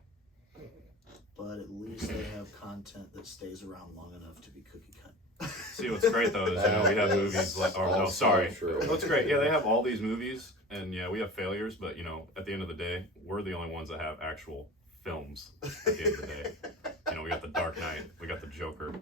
But at least they have content that stays around long enough to be cookie cut. See, what's great though is, you know, we have movies like, or no, Also sorry. true. What's great, yeah, they have all these movies, and yeah, we have failures, but you know, at the end of the day, we're the only ones that have actual films at the end of the day. You know, we got the Dark Knight, we got the Joker,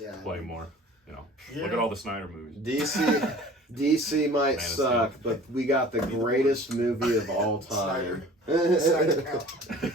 Yeah. Playmore, you know. Yeah. Look at all the Snyder movies. DC might Man of suck, Steel. but we got the greatest movie of all time. Snyder count.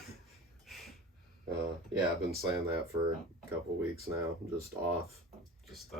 Yeah, I've been saying that for a couple weeks now. Just off Just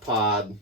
pod.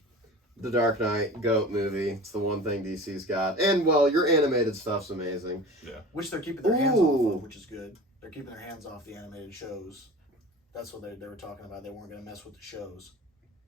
The Dark Knight GOAT movie. It's the one thing DC's got. And well, your animated stuff's amazing. Which they're keeping their hands Ooh. off of, which is good. They're keeping their hands off the animated shows. That's what they were talking about. They weren't going to mess with the shows.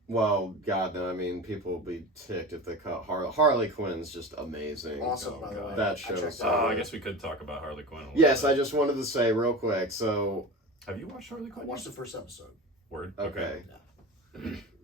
Well, God, no, I mean, people will be ticked if they cut Harley Quinn's just amazing. Awesome, Oh, by the God. way. That I show's checked so it out. I guess we could talk about Harley Quinn a little Yes, bit. I just wanted to say real quick. So, Have you watched Harley I Quinn? watched the first episode. Word? okay.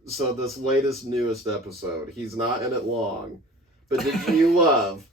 So this newest episode, he's not in it long, but did you love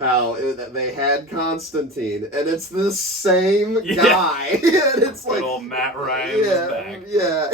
how they had Constantine, and it's the same Yeah. guy, and it's Good like, old Matt Ryan was back. yeah.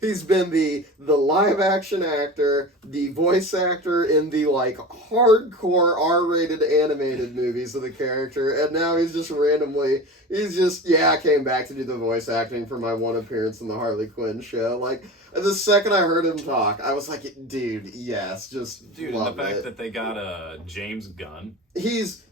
He's been the live action actor, the voice actor in the like hardcore R-rated animated movies of the character, and now he's just I came back to do the voice acting for my one appearance in the Harley Quinn show. Like, the second I heard him talk, I was like, dude, yes, just Dude, and love the fact it. that they got James Gunn. He's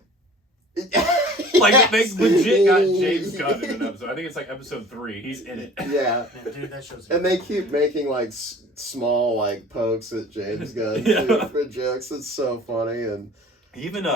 Like, Yes. they legit got James Gunn in an episode. I think it's like episode 3. He's in it. Yeah. Man, dude, that show's And they keep making like small like pokes at James Gunn Yeah. too, for jokes. It's so funny. And Even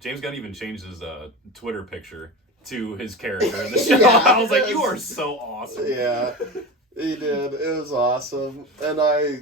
James Gunn even changed his Twitter picture to his character in the show. Yeah, I was like, you that's- are so awesome. yeah, he did. It was awesome, and I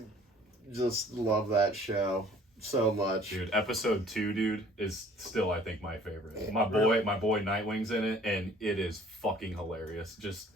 just love that show so much. Dude, episode 2, dude, is still, I think, my favorite. My boy Nightwing's in it, and it is fucking hilarious. Just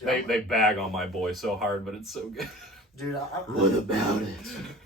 they bag on my boy so hard, but it's so good. Dude, What about it?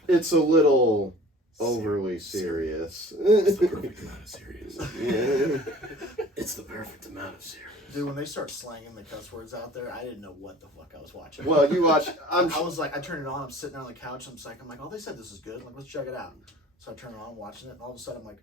It's a little overly serious. It's the perfect amount of serious. Yeah. It's the perfect amount of serious. dude, when they start slanging the cuss words out there, I didn't know what the fuck I was watching. Well, you watch. I was like, I turned it on. I'm sitting there on the couch. I'm like, oh, they said this is good. I'm like, let's check it out. So I turn it on, I'm watching it, and all of a sudden I'm like,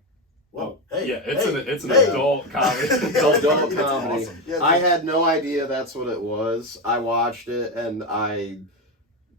whoa, hey, Yeah, it's an hey. adult comedy. Adult It's comedy. awesome. Yeah, I had no idea that's what it was. I watched it and I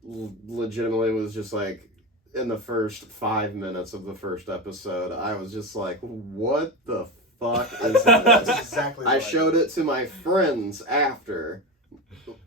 legitimately was just like, in the first 5 minutes of the first episode, I was just like, what the fuck is That's this? exactly. I what showed did. it to my friends after,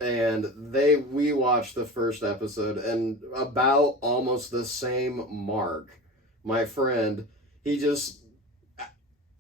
and we watched the first episode, and about almost the same mark, my friend, he just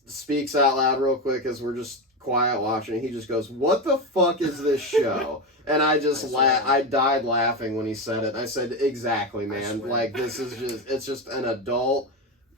speaks out loud real quick as we're just quiet watching. He just goes, "What the fuck is this show?" And I just I died laughing when he said it. I said, "Exactly, man. swear. Like, this is it's just an adult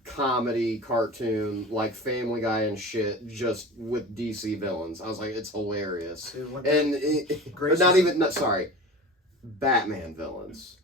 comedy cartoon, like Family Guy and shit, just with DC villains." I was like, it's hilarious. Dude, when- And Grace but not is- even, no, sorry. Batman villains.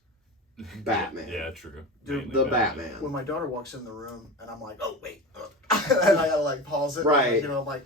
Batman. Yeah, true. Dude, Mainly the Batman. When my daughter walks in the room and I'm like, oh wait, and I gotta like pause it. Right. You know, I'm like,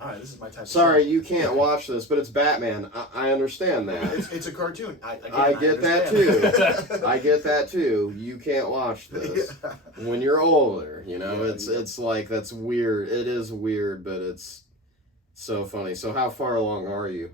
all right, this is my type. Sorry, of you can't watch this, but it's Batman. I understand that. It's a cartoon. I get that understand. too. I get that too. You can't watch this Yeah. when you're older. You know, Yeah, it's like that's weird. It is weird, but it's so funny. So how far along are you?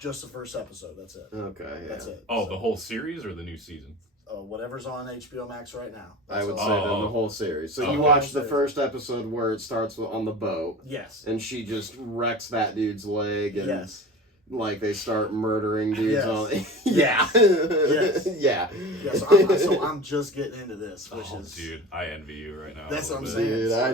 Just the first episode. That's it. Okay, yeah. That's it. Oh, So, the whole series or the new season? whatever's on HBO Max right now. I That's would all. say Oh. then the whole series. So Okay. you watch the first episode where it starts on the boat, Yes. and she just wrecks that dude's leg, and Yes. like they start murdering dudes Yes. on. Yes. Yes. Yeah. Yeah. So I'm just getting into this, which Oh, is dude, I envy you right now. That's a what I'm little bit. saying. Dude, I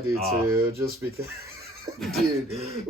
do Oh. too. Just because. Dude, Bane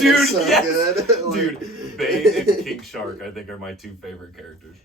Dude, is so yes! good. Like, Dude, Bane and King Shark, I think, are my two favorite characters.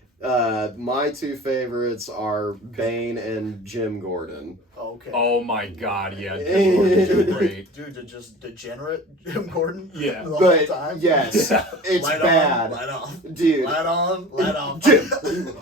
my two favorites are Bane and Jim Gordon. okay. Oh my god, yeah, Jim Gordon's Dude. great. Dude, just degenerate Jim Gordon. Yeah. The whole But time. yes, it's Light bad. On, light off. Dude. Light on. Light off. Jim.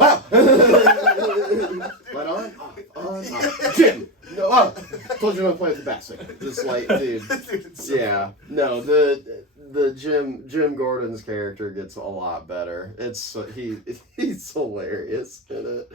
Ah. Light on. Off. Jim. No. Oh. Told you not to play with the bat signal. Just like, dude. Dude, it's so Yeah. No. The Jim Gordon's character gets a lot better. It's he's hilarious in it.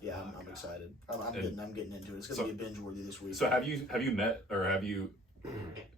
Yeah, I'm excited. I'm getting into it. It's gonna be a binge worthy this week. So have you met or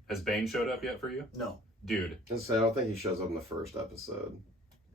has Bane showed up yet for you? No. Dude, And so I don't think he shows up in the first episode,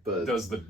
but does the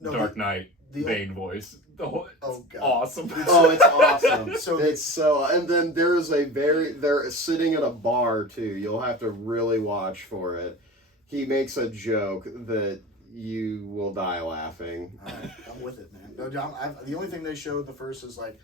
No, Dark Knight the- Bane voice. Oh, It's God. awesome. oh, it's awesome. So It's so, and then there's they're sitting at a bar too. You'll have to really watch for it. He makes a joke that you will die laughing. Alright, I'm with it, man. No, the only thing they showed the first is like,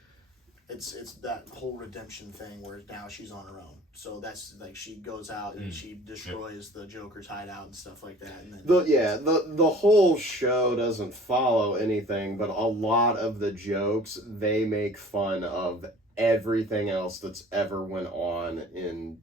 it's that whole redemption thing where now she's on her own. So that's like she goes out and she destroys the Joker's hideout and stuff like that. And then The whole show doesn't follow anything, but a lot of the jokes they make fun of everything else that's ever went on in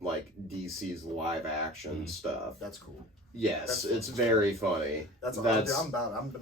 like DC's live action stuff. that's cool. Yes, That's it's fun. very funny. I'm gonna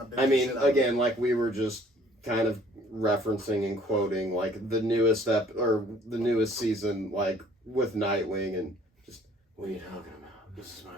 binge I mean, the shit out of again, it. like we were just kind of referencing and quoting like the the newest season, like with Nightwing, and just what are you talking about? This is my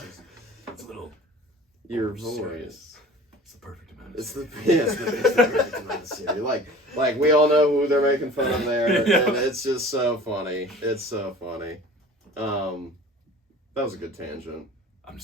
voice. It's a little Your serious. voice. It's the perfect amount. It's the perfect amount of serious. Like we all know who they're making fun of there, Yeah. and it's just so funny. It's so funny. That was a good tangent.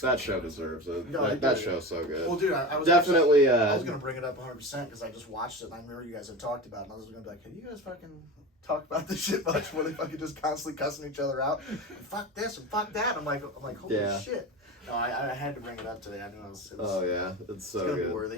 That show deserves it. No, Like, it that did. show's so good. Well, dude, I was Definitely. I was gonna bring it up 100% because I just watched it and I remember you guys had talked about it. And I was gonna be like, have you guys fucking talked about this shit much? Where they fucking just constantly cussing each other out? And fuck this and fuck that. I'm like, holy Yeah. shit. No, I had to bring it up today. I knew it was Oh yeah, it's so it's gonna good. be worthy.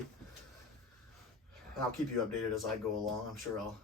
And I'll keep you updated as I go along. I'm sure I'll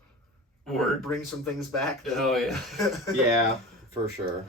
Word. bring some things back. Oh yeah. Yeah, for sure.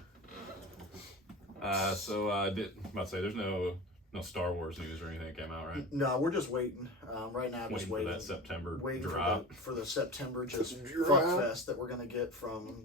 I'm about to say there's no Star Wars news or anything that came out, right? No, we're just waiting. Right now, just Waiting for waiting. that September Waiting drop. for the September just Drop. fuck fest that we're gonna get from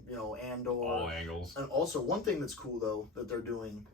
Andor. All angles. And also, one thing that's cool though that they're doing,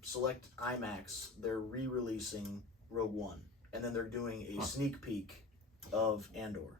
select IMAX, they're re-releasing Rogue One, and then they're doing a sneak peek of Andor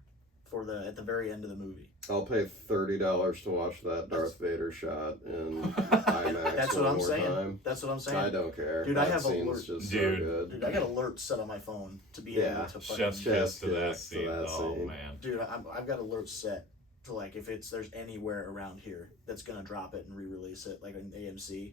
at the very end of the movie. I'll pay $30 to watch that Darth Vader shot in IMAX. That's one what I'm more saying. Time. That's what I'm saying. I don't care. Dude, that I have scene's alert- just Dude. so good. Dude, I got alerts set on my phone to be Yeah, able to fucking. Chef's kiss to that kiss to scene. that Oh scene. man. Dude, I've got alerts set to like if there's anywhere around here that's gonna drop it and re-release it, like an AMC.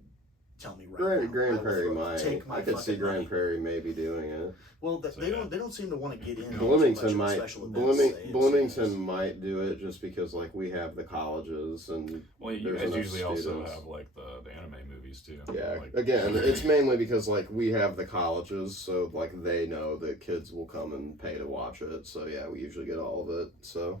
Tell me right now. Grand I will Prairie fucking take might. my I could see fucking Grand money. Prairie maybe doing it. Well, So, they yeah. don't seem to want to get in. Bloomington too much might. with special events, the AMC Bloomington does. might do it just because like we have the colleges and Well, you There's guys enough usually also students. have like the anime movies too. yeah. Like, Again, it's mainly because like we have the colleges, so like they know that kids will come and pay to watch it. So yeah, we usually get all of it. So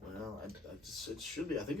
Well, it should be. I think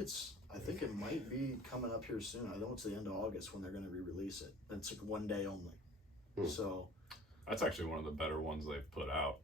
it might be coming up here soon. I know it's the end of August when they're going to re-release it. It's like one day only. So that's actually one of the better ones they've put out.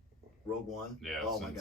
Rogue One. Yeah, Oh my since,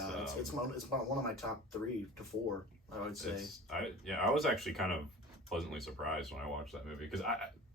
god, it's one of my top 3 to 4. I would say. I was actually kind of pleasantly surprised when I watched that movie because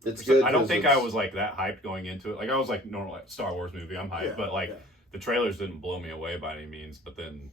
It's good. I don't 'cause think I it's- was like that hyped going into it. Like I was like normal like, Star Wars movie, I'm hyped, Yeah, but like yeah. the trailers didn't blow me away by any means. But then,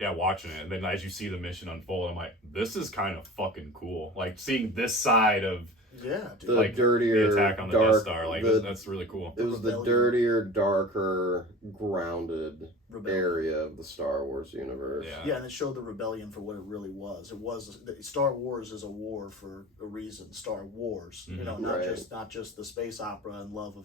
yeah, watching it and then as you see the mission unfold, I'm like, this is kind of fucking cool. Like seeing this side of Yeah, dude. the like, dirtier, the attack on the dark, Death Star, like the- that's really cool. It was the Rebellion. dirtier, darker, grounded Rebellion. area of the Star Wars universe. Yeah. Yeah, and it showed the rebellion for what it really was. It was Star Wars is a war for a reason. Star Wars, you know, not Right. just the space opera and love of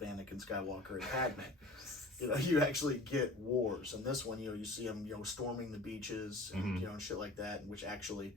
Anakin Skywalker and Padme. You know, you actually get wars. And this one, you know, you see them, you know, storming the beaches and you know, and shit like that, which actually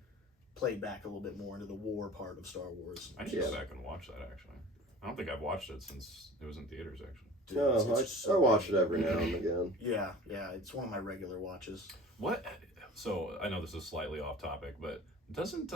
played back a little bit more into the war part of Star Wars. I need to go back and watch that actually. I don't think I've watched it since it was in theaters actually. Dude, No, it's I watch it every now and again. Yeah, it's one of my regular watches. What? So I know this is slightly off topic, but doesn't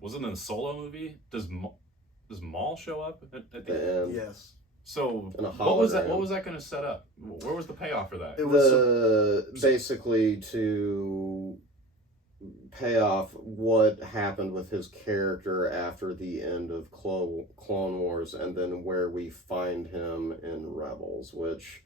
wasn't in the Solo movie? Does Maul show up at the end? And Yes. So In a what was that? hologram. What was that going to set up? Where was the payoff for that? It was basically to pay off what happened with his character after the end of Clone Wars, and then where we find him in Rebels, which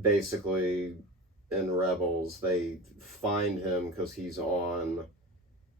basically in Rebels they find him because he's on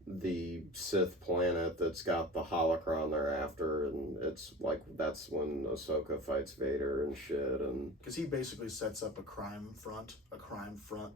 the Sith planet that's got the holocron thereafter, and it's like that's when Ahsoka fights Vader and shit, and because he basically sets up a crime front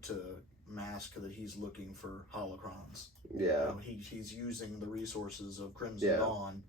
to mask that he's looking for holocrons. yeah. You know, he's using the resources of Crimson Yeah. Dawn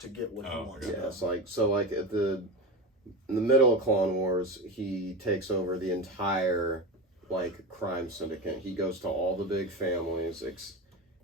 to get what he Oh, wants. okay. Yeah, it's like in the middle of Clone Wars, he takes over the entire like crime syndicate. He goes to all the big families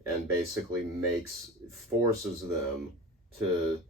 and basically forces them to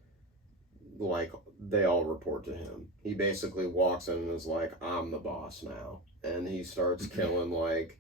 like they all report to him. He basically walks in and is like, "I'm the boss now," and he starts killing like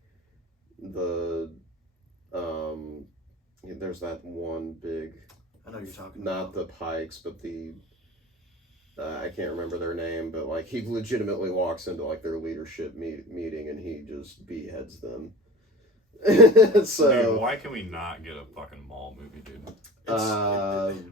the there's that one big. I know you're talking Not about. the Pikes, but the I can't remember their name, but like he legitimately walks into like their leadership meeting and he just beheads them. So Dude, why can we not get a fucking Maul movie, dude?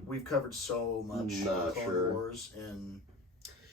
We've covered so much not Clone sure. Wars and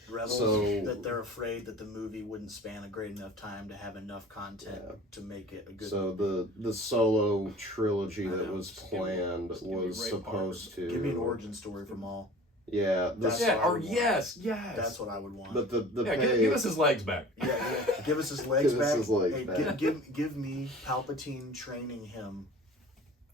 Rebels So- that they're afraid that the movie wouldn't span a great enough time to have enough content to make it a good. So the Solo trilogy I that know, was just give me- planned just give me a was great part of supposed it. to Give me an origin story from all. Yeah, That's Yeah. what I Or would want. yes. That's what I would want. but the Yeah. pay, Give us his legs back. Yeah, give us his legs Give us back. his legs Hey, back. Give me Palpatine training him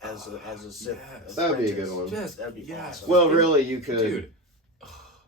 as a Sith. Yes. That'd be a apprentice. good one. Just That'd be yes. awesome. well, really, you could Dude.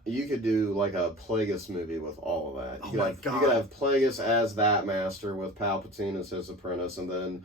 You could do like a Plagueis movie with all of that. Oh You my could God. You could have Plagueis as that master with Palpatine as his apprentice, and then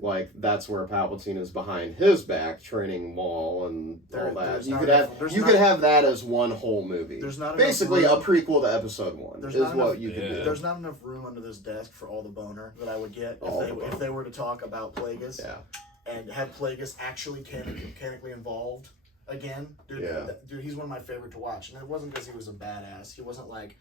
like that's where Palpatine is behind his back training Maul and all that. There's You not could enough- have there's you not- could have that as one whole movie. There's not enough basically a room. prequel to Episode 1 There's is not what enough- you could Yeah. do. There's not enough room under this desk for all the boner that I would get All the if boner. they were to talk about Plagueis Yeah. and have Plagueis actually mechanically involved again. Dude, Yeah. dude, he's one of my favorite to watch, and it wasn't because he was a badass. He wasn't like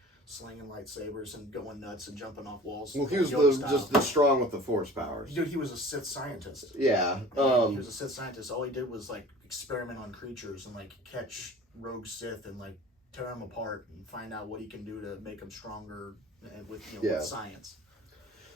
slinging lightsabers and going nuts and jumping off walls. Well, he was Yoda style. just the strong with the Force powers. Dude, he was a Sith scientist. Yeah. He was a Sith scientist. All he did was like experiment on creatures and like catch rogue Sith and like tear them apart and find out what he can do to make them stronger and with Yeah. with science.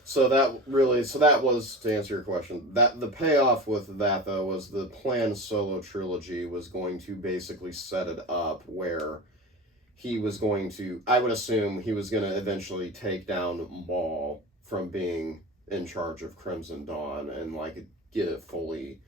So that was to answer your question. That the payoff with that though was the planned Solo trilogy was going to basically set it up where he was going to. I would assume he was going to eventually take down Maul from being in charge of Crimson Dawn and like get it fully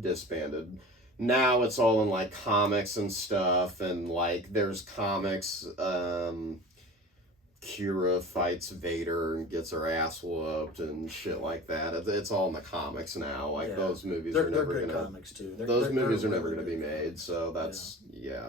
disbanded. Now it's all in like comics and stuff, and like there's comics. Kira fights Vader and gets her ass whooped and shit like that. It's all in the comics now. Like Yeah. those movies They're are never good gonna. comics too. Those movies are they're never really gonna be good. made. So that's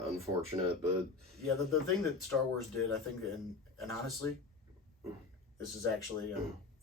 unfortunate. But Yeah, the thing that Star Wars did, I think, and honestly, this is actually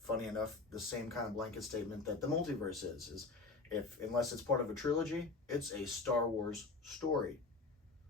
funny enough, the same kind of blanket statement that the multiverse is if unless it's part of a trilogy, it's a Star Wars story.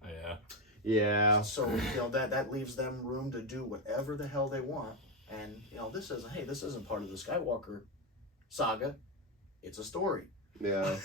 Yeah. yeah, So that leaves them room to do whatever the hell they want. And this isn't part of the Skywalker saga. It's a story. yeah.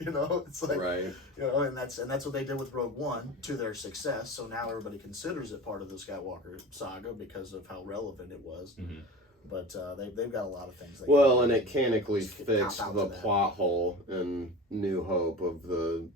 You know, it's like, Right. you know, and that's what they did with Rogue One to their success. So now everybody considers it part of the Skywalker saga because of how relevant it was. Mhm. But they've got a lot of things. Well, and it canonically Just fixed cop out the to that. plot hole in New Hope of the,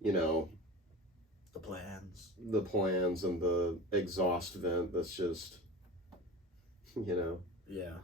you know, the plans. the plans and the exhaust vent that's just, you know. Yeah.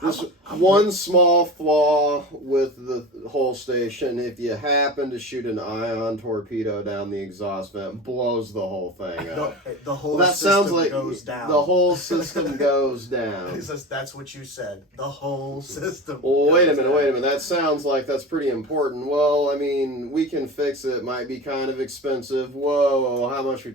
Just one small flaw with the whole station. If you happen to shoot an ion torpedo down the exhaust vent, blows the whole thing up. The whole That system sounds like goes down. the whole system goes down. He says, that's what you said. The whole system. Well, wait a goes minute. down. That sounds like that's pretty important. Well, I mean, we can fix it. Might be kind of expensive. Whoa, how much are we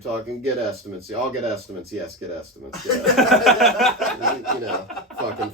talking? Get estimates. I'll get estimates. Yes, get estimates. Get estimates. You know, fucking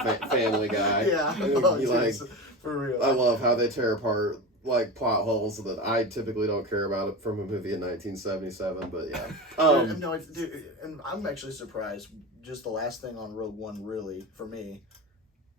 Family Guy. Yeah. You Oh, like, geez. For real. I love how they tear apart like plot holes that I typically don't care about it from a movie in 1977. But yeah. No, dude, and I'm actually surprised. Just the last thing on Rogue One, really, for me,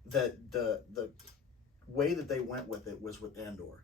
that the way that they went with it was with Andor.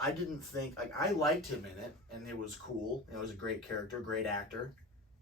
I didn't think I liked him in it, and it was cool. It was a great character, great actor.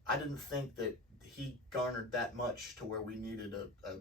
I didn't think that he garnered that much to where we needed a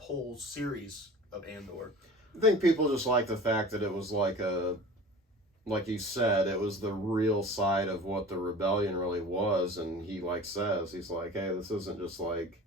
whole series of Andor. I think people just like the fact that it was like you said, it was the real side of what the rebellion really was, and he says, he's like, hey, this isn't just like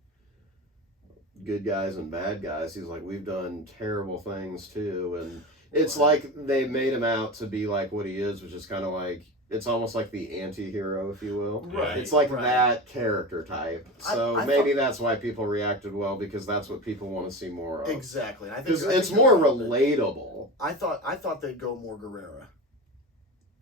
good guys and bad guys. He's like, we've done terrible things too, and it's like they made him out to be like what he is, which is kind of like, it's almost like the anti-hero, if you will. Right. It's like right. that character type. So I maybe thought, that's why people reacted well, because that's what people want to see more of. exactly. I think Because I it's think more you're right. relatable. I thought they'd go more Guerrera.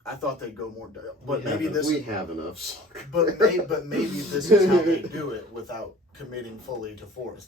I thought they'd go more, but We maybe have- this. we have enough soccer. But maybe this is how they do it without committing fully to fourth.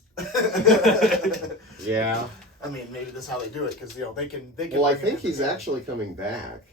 Yeah. I mean, maybe this is how they do it because they can. Well, I bring it think in he's together. actually coming back.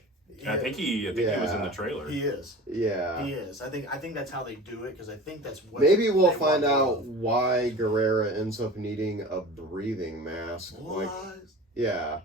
I think he was in Yeah. the trailer. He is. Yeah. He is. I think that's how they do it because I think that's what. Maybe we'll they find want to out do. why Guerrera ends up needing a breathing mask. More Like, lies. yeah.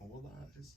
More lies.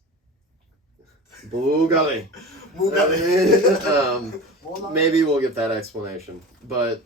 Bugatti. More lies. More lies. Maybe we'll get that explanation. But,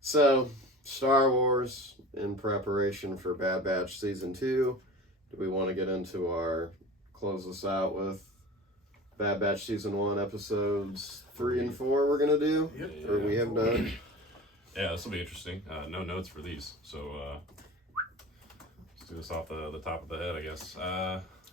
so, Star Wars in preparation for Bad Batch Season 2. Do we want to get into close this out with Bad Batch Season 1 episodes 3 and 4 we're going to do? Yep. Or we have done? Yeah, this will be interesting. No notes for these, so let's do this off the top of the head, I guess.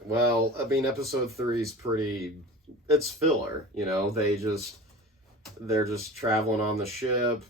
Well, I mean, episode 3 is it's filler, you know. They're just traveling on the ship.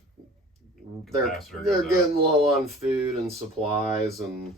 They're Capacitor goes getting low on food and supplies, and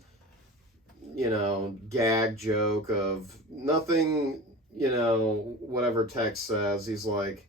you know, gag joke of nothing, you know, whatever Tex says. He's like,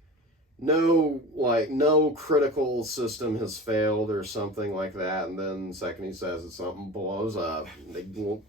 no critical system has failed or something like that, and then the second he says it, something blows up. They won't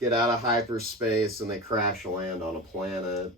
get out of hyperspace and they crash land on a planet.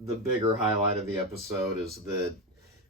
The bigger highlight of the episode is that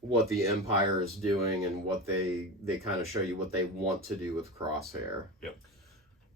what the Empire is doing and what they kind of show you what they want to do with Crosshair.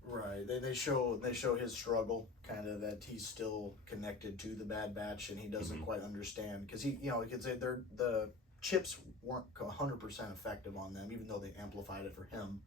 Right. They show his struggle, kind of that he's still connected to the Bad Batch and he doesn't Mhm. quite understand because the chips weren't 100% effective on them, even though they amplified it for him.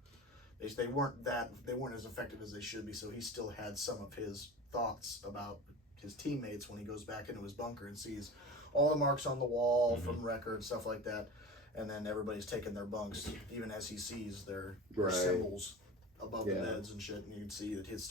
They weren't as effective as they should be. So he still had some of his thoughts about his teammates when he goes back into his bunker and sees all the marks on the wall from Wrecker and stuff like that. And then everybody's taking their bunks, even as he sees their Right. symbols above Yeah. the beds and shit, and you can see that he's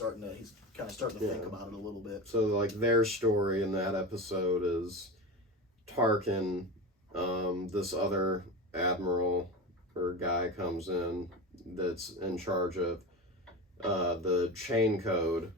kind of starting to think Yeah. about it a little bit. So like their story in that episode is Tarkin, this other admiral or guy comes in that's in charge of the chain code,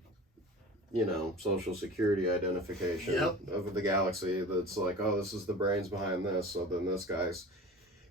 you know, social security identification Yep. of the galaxy. That's like, oh, this is the brains behind this. So then this guy's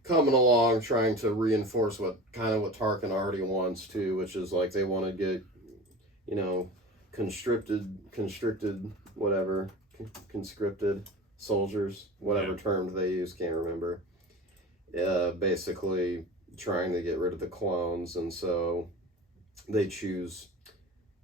coming along trying to reinforce what Tarkin already wants to, which is like they want to get, you know, conscripted whatever, conscripted soldiers, whatever Yeah. term they use, can't remember. Basically trying to get rid of the clones, and so they choose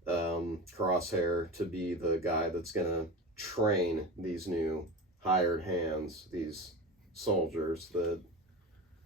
Crosshair to be the guy that's gonna train these new hired hands, these soldiers that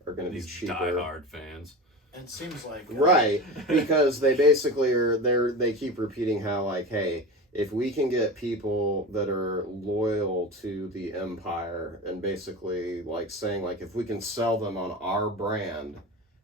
are gonna be These cheaper. diehard fans. And it seems like Right, because they basically they keep repeating how, like, hey, if we can get people that are loyal to the Empire, and basically like saying, like, if we can sell them on our brand,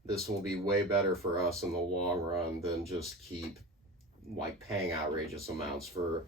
this will be way better for us in the long run than just keep like paying outrageous amounts for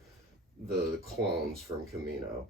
the clones from Kamino.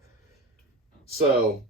So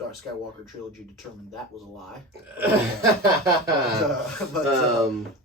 our Skywalker trilogy determined that was a lie.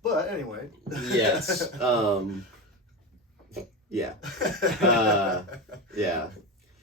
But anyway. Yes. Yeah. Yeah.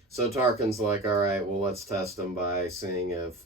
So Tarkin's like, all right, well, let's test them by seeing if,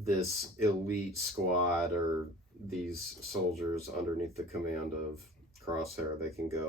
this elite squad or these soldiers underneath the command of Crosshair, they can go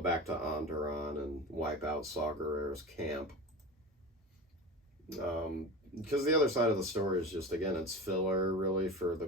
back to Onderon and wipe out Saw Gerrera's camp. Because the other side of the story is just, again, it's filler really for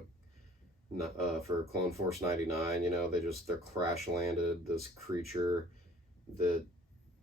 Clone Force 99. They're crash landed this creature that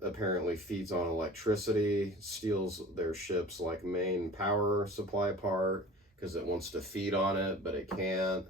apparently feeds on electricity, steals their ship's like main power supply part because it wants to feed on it, but it can't.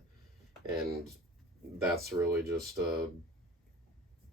And that's really just So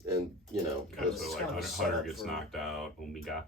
It's like kind of a Hunter setup gets for- knocked out, Omega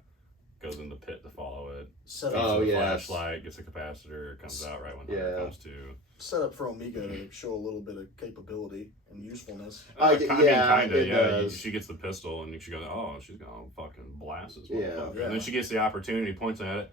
goes in the pit to follow it. set Feeds up, the yeah. flashlight, gets a capacitor, comes out right when Hunter Yeah. comes to. set up for Omega to show a little bit of capability and usefulness. It Yeah. does. She gets the pistol and she goes, oh, she's gonna fucking blast this Yeah. motherfucker. Yeah. And then she gets the opportunity, points at it.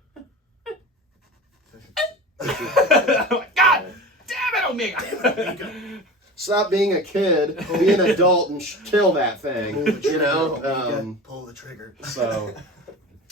God damn it, Omega! Stop being a kid, be an adult, and kill that thing. Pull the trigger, Omega. Pull the trigger. So,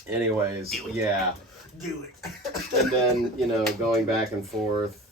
anyways, yeah. Do it. And then, going back and forth,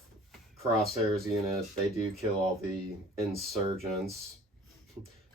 Crosshair's unit, they do kill all the insurgents,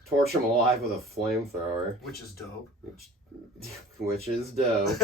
torch them alive with a flamethrower, Which is dope. which is dope.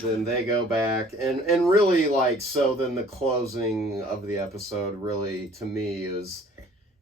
Then they go back, and really, like, so then the closing of the episode really, to me, is,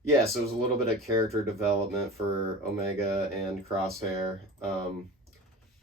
yes, it was a little bit of character development for Omega and Crosshair.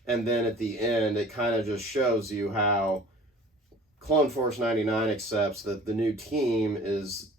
And then at the end, it kind of just shows you how Clone Force 99 accepts that the new team is,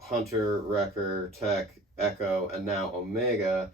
Hunter, Wrecker, Tech, Echo, and now Omega,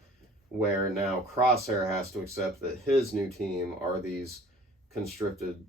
where now Crosshair has to accept that his new team are these conscripted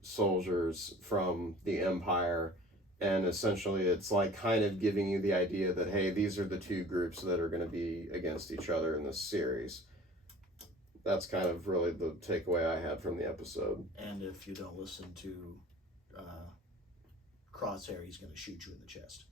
soldiers from the Empire. And essentially, it's like kind of giving you the idea that, hey, these are the two groups that are going to be against each other in this series. That's kind of really the takeaway I had from the episode. And if you don't listen to Crosshair, he's going to shoot you in the chest.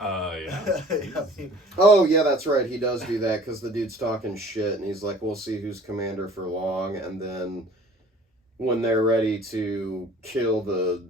Yeah. I mean, Oh, yeah, that's right. He does do that because the dude's talking shit, and he's like, we'll see who's commander for long. And then when they're ready to kill the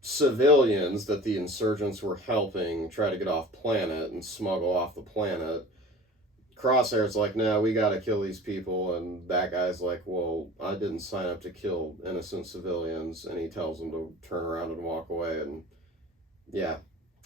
civilians that the insurgents were helping try to get off planet and smuggle off the planet, Crosshair's like, no, we gotta kill these people. And that guy's like, well, I didn't sign up to kill innocent civilians. And he tells them to turn around and walk away. And yeah,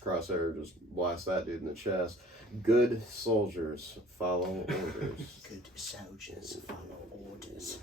Crosshair just blasts that dude in the chest. Good soldiers follow orders. good soldiers follow orders.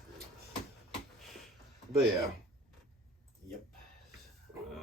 But yeah. Yep.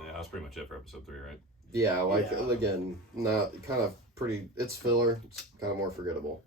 That was pretty much it for episode 3, right? Yeah, like, Yeah. again, not kind of pretty, it's filler. It's kind of more forgettable.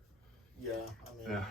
Yeah, I mean, Yeah.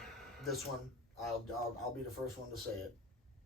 this one, I'll be the first one to say it.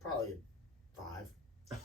Probably a 5.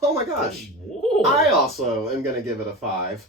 Oh my gosh. Whoa. I also am going to give it a 5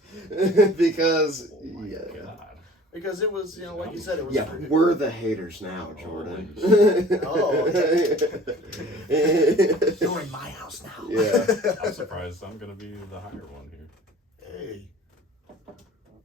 because, Oh my yeah. God. Because it was, like you said, it was. Yeah, we're the haters now, Jordan. Oh. You're in my house now. Yeah. I'm surprised I'm going to be the higher one here. Hey.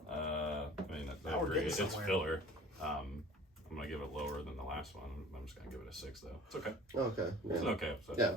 I mean, I Now we're agree. getting It's somewhere. filler. I'm going to give it lower than the last one. I'm just going to give it a 6, though. It's okay. Okay. It's an Yeah. okay episode. Yeah.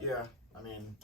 Yeah, I mean,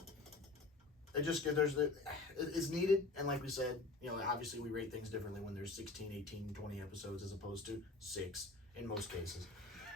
it's needed, and like we said, obviously we rate things differently when there's 16, 18, 20 episodes as opposed to 6 in most cases.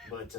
But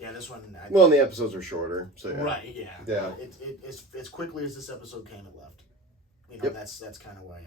yeah, this one. Well, and the episodes are shorter, so yeah. Right, yeah. Yeah. It's as quickly as this episode came, it left. Yep. That's kind of why.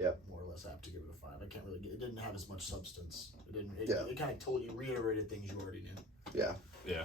Yep. More or less apt to give it a 5. I can't really get. It didn't have as much substance. It didn't. Yeah. It kind of told you, reiterated things you already knew. Yeah. Yeah.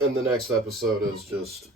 And the next episode is just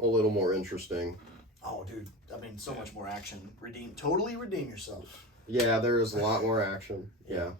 a little more interesting. Oh, dude. I mean, so much more action. Totally redeem yourself. Yeah, there is a lot more action. Yeah.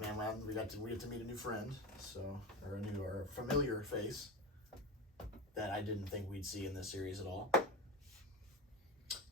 Man, we got to meet a new friend, or a familiar face that I didn't think we'd see in this series at all.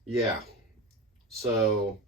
Yeah. So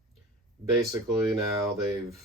basically now they've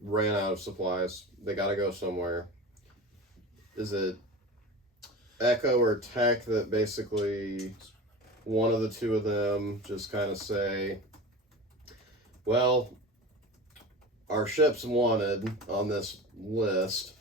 ran out of supplies. They got to go somewhere. Is it Echo or Tech that basically one of the two of them just kind of say, well, our ship's wanted on this list.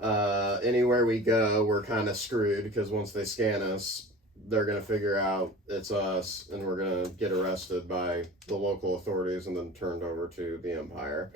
Anywhere we go, we're kind of screwed because once they scan us, they're going to figure out it's us and we're going to get arrested by the local authorities and then turned over to the Empire.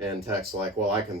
And Tech's like, well, I can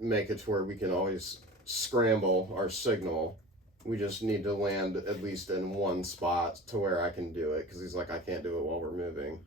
make it to where we can always scramble our signal. We just need to land at least in one spot to where I can do it. Because he's like, I can't do it while we're moving.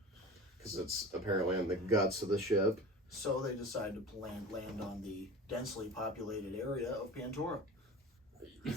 Because it's apparently in the guts of the ship. So they decided to land on the densely populated area of Pandora.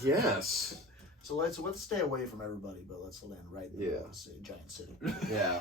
Yes. So let's stay away from everybody, but let's land right in the giant city. Yeah.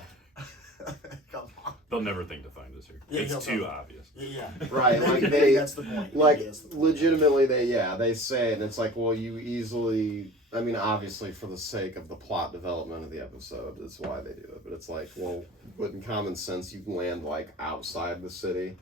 Come on. They'll never think to find us here. Yeah, It's too obvious. Yeah. Right, like Maybe that's the point. Like, Maybe that's the point. legitimately, they say it, and it's like, well, you easily, I mean, obviously for the sake of the plot development of the episode, that's why they do it, but it's like, well, but in common sense, you can land, like, outside the city,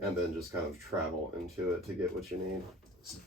and then just kind of travel into it to get what you need.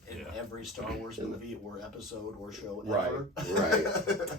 In every Star Wars movie or episode or show Right, ever. right,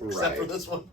Except for this one.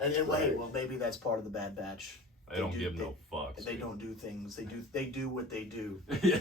And Right. well, maybe that's part of the Bad Batch. They don't give no fucks. They don't do things. They do what they do. Yeah.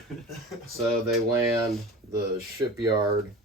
So they land, the shipyard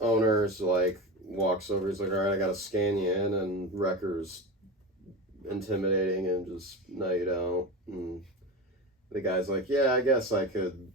owner's like, walks over, he's like, all right, I gotta scan you in, and Wrecker's intimidating and just, no you don't. And the guy's like, yeah, I guess I could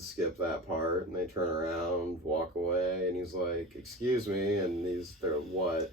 skip that part. And they turn around, walk away, and he's like, excuse me, and they're what?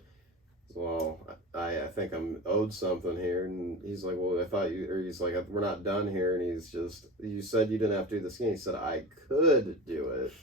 Well, I think I'm owed something here. And he's like, well, he's like, we're not done here. And he's just, you said you didn't have to do this again. He said, I could do it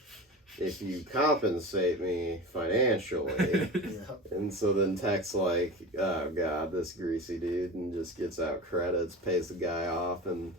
if you compensate me financially. Yeah. And so then Tech's like, oh god, this greasy dude, and just gets out credits, pays the guy off, and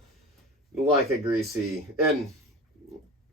like a greasy and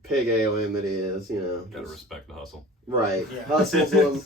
pig alien that he is, you know. Gotta respect the hustle. Right. Yeah. Hustles him,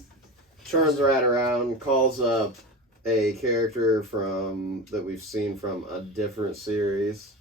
turns right around, calls up a character that we've seen from a different series.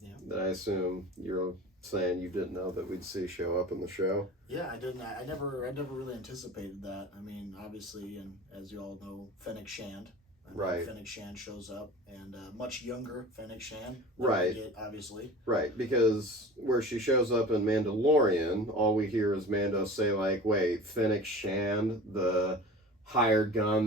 Yeah. That I assume you're saying you didn't know that we'd see show up in the show. Yeah, I didn't. I never really anticipated that. I mean, obviously, and as you all know, Fennec Shand. Right. Fennec Shand shows up, and much younger Fennec Shand. Right. Obviously. Right, because where she shows up in Mandalorian, all we hear is Mando say, like, wait, Fennec Shand, the hired gun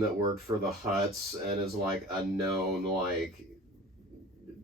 that worked for the Hutts and is, like, a known, like,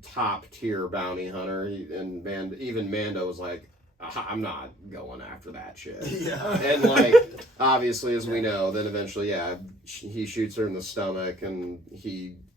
top-tier bounty hunter. Even Mando was like, I'm not going after that shit. Yeah. And, like, obviously, as we know, then eventually, yeah, he shoots her in the stomach, and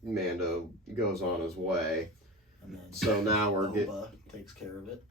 Mando goes on his way. And then So now we're Boba takes care of it.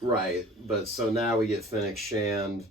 Right, but so now we get Fennec Shand,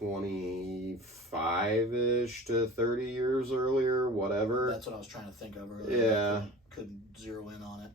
25-ish to 30 years earlier, whatever. That's what I was trying to think of earlier. Yeah. Couldn't zero in on it.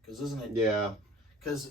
Because isn't it? Yeah. Because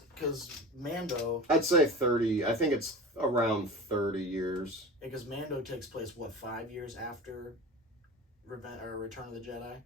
Mando. I'd say 30. I think it's around 30 years. Because Mando takes place 5 years after Return of the Jedi.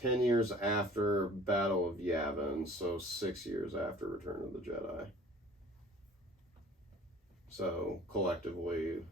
10 years after Battle of Yavin, so 6 years after Return of the Jedi. So collectively,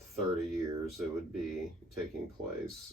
30 years it would be taking place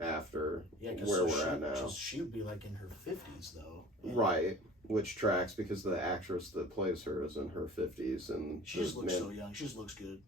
after where we're at now. She would be like in her 50s though. Right, which tracks because the actress that plays her is in her 50s, and She just looks so young. She just looks good.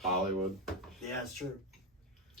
Hollywood. Yeah, it's true.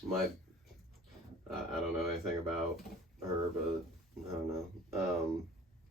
I don't know anything about her, but I don't know.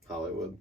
Hollywood.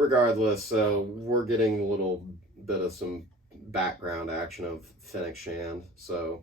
regardless, so we're getting a little bit of some background action of Fennec Shand. So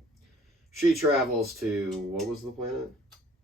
she travels to, what was the planet?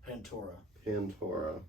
Pantora. Pantora.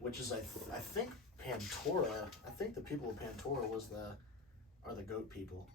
Which is, I think Pantora, I think the people of Pantora are the goat people.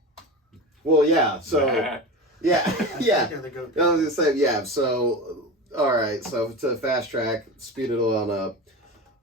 Well, yeah, so, yeah, I yeah. think they're the goat I people. was gonna say, yeah, so, alright, so to fast track, speed it on up,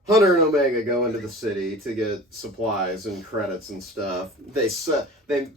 Hunter and Omega go into the city to get supplies and credits and stuff. They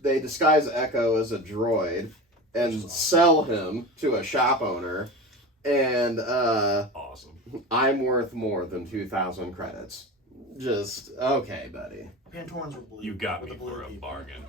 disguise Echo as a droid and Which is awesome. sell him to a shop owner, and Awesome. I'm worth more than 2,000 credits. Just, okay, buddy. Pantorans were blue. You got were me the blue for a people. bargain.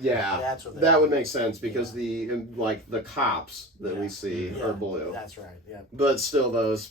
Yeah, That's what they that are. would make sense because the cops that we see Yeah, are blue. That's right. Yeah. But still, those,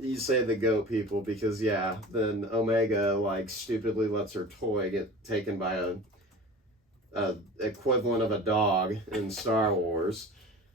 you say the goat people because, yeah, then Omega, like, stupidly lets her toy get taken by a equivalent of a dog in Star Wars,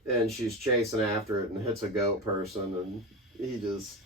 and she's chasing after it and hits a goat person, and he just,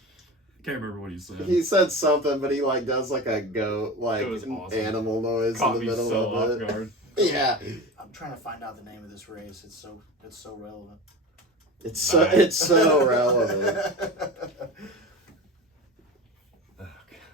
Can't remember what he said. he said something, but he, like, does, like, a goat, like, It was awesome. animal noise Caught in the me middle so of off it. guard. Yeah, I'm trying to find out the name of this race. It's so relevant. it's so relevant.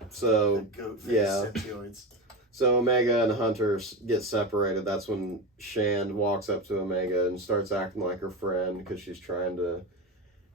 So, Goat yeah. Symbioids. So Omega and Hunter get separated. That's when Shand walks up to Omega and starts acting like her friend because she's trying to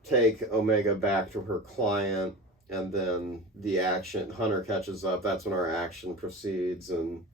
take Omega back to her client. And then the action, Hunter catches up. That's when our action proceeds. And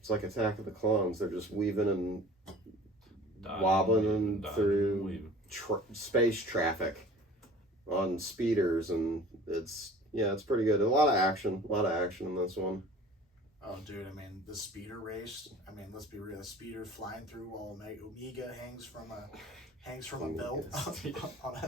it's like Attack of the Clones. They're just weaving and wobbling through space traffic on speeders. And it's pretty good. A lot of action in this one. Oh, dude! I mean, the speeder race. I mean, let's be real. The speeder flying through while Omega hangs from a belt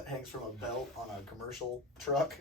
hangs from a belt on a commercial truck.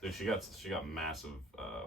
Dude, she got massive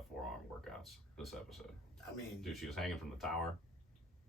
forearm workouts this episode. I mean, Dude, she was hanging from the tower,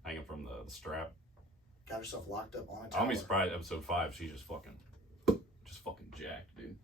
hanging from the strap. got herself locked up on a tower. I'll be surprised. Episode 5, she's just fucking jacked, dude.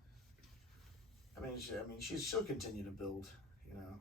I mean, she'll continue to build. You know,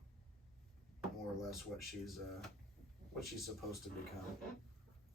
more or less what she's supposed to become,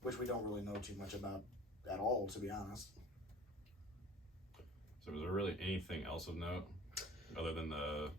which we don't really know too much about at all, to be honest. So was there really anything else of note other than the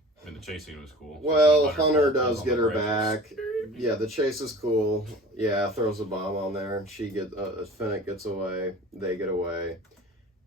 chase scene was cool? Well, Especially Hunter pulls does on get the her branches. back. Yeah, the chase is cool. Yeah, throws a bomb on there. Fennec gets away. They get away.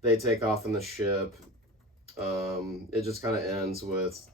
They take off in the ship. It just kind of ends with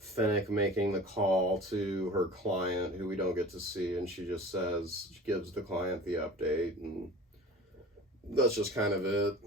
Fennec making the call to her client, who we don't get to see, and she gives the client the update, and that's just kind of it.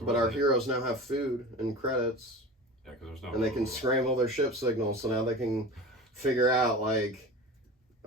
But our heroes now have food and credits. Yeah, because there's no. And they can scramble their ship signals, so now they can figure out, like,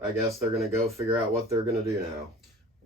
I guess they're going to go figure out what they're going to do now.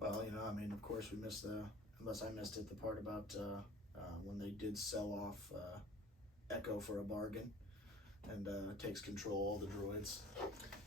Well, you know, I mean, of course we missed unless I missed it, the part about when they did sell off Echo for a bargain and takes control of all the droids.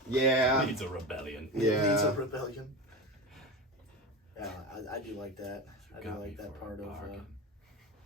Yeah. Needs a rebellion. Yeah. Needs a rebellion. Yeah, I do like that. I do like that part of...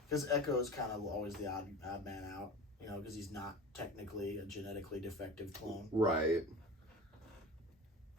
Because Echo is kind of always the odd man out, you know, because he's not technically a genetically defective clone. Right.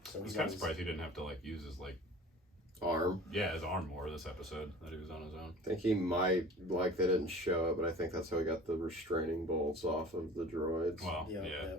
So I'm he's kind of always... surprised he didn't have to, like, use his, like... Arm. Yeah, his arm more this episode, that he was on his own. I think he might, like, they didn't show it, but I think that's how he got the restraining bolts off of the droids. Well, Yeah.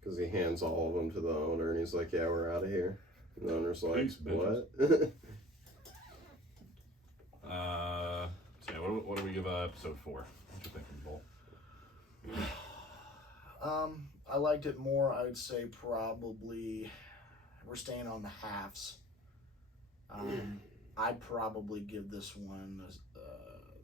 Because he hands all of them to the owner, and he's like, yeah, we're out of here. And the owner's like, Peace, bitches. what? So yeah, what do we give episode 4? What you think of Bolt? I liked it more. I would say probably we're staying on the halves. I'd probably give this one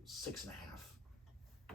6.5. I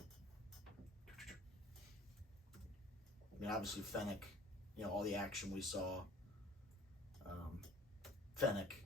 mean, obviously Fennec, you know, all the action we saw. Fennec,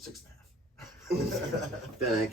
6.5. Fennec.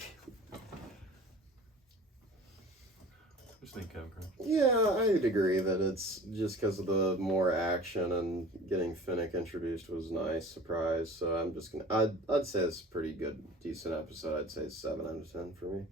Just think Kevin Crunch. Yeah, I'd agree that it's just because of the more action and getting Finnick introduced was a nice surprise. So I'm just gonna. I'd say it's a pretty good, decent episode. I'd say 7 out of 10 for me.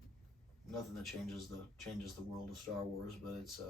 Nothing that changes the world of Star Wars, but it's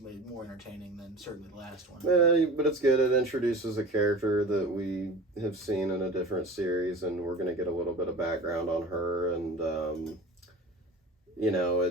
made more entertaining than certainly the last one. But it's good. It introduces a character that we have seen in a different series, and we're gonna get a little bit of background on her, and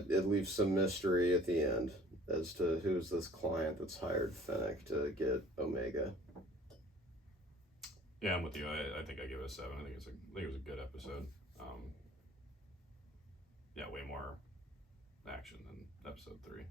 it leaves some mystery at the end as to who's this client that's hired Fennec to get Omega. Yeah, I'm with you. I think I give it a 7. I think it was a good episode. Way more action than episode 3.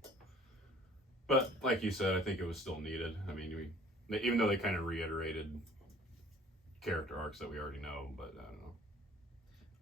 But like you said, I think it was still needed. I mean, even though they kind of reiterated character arcs that we already know, but I don't know.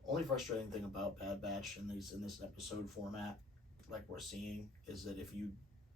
Only frustrating thing about Bad Batch in this episode format, like we're seeing, is that if you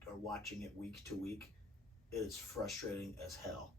are watching it week to week, it is frustrating as hell.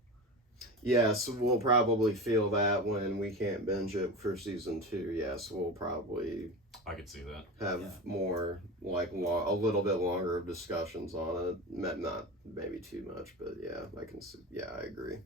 Yes, we'll probably feel that when we can't binge it for season 2. Yes, we'll probably. I could see that. Have more, a little bit longer of discussions on it. Not maybe too much, but yeah, I can see. Yeah, I agree.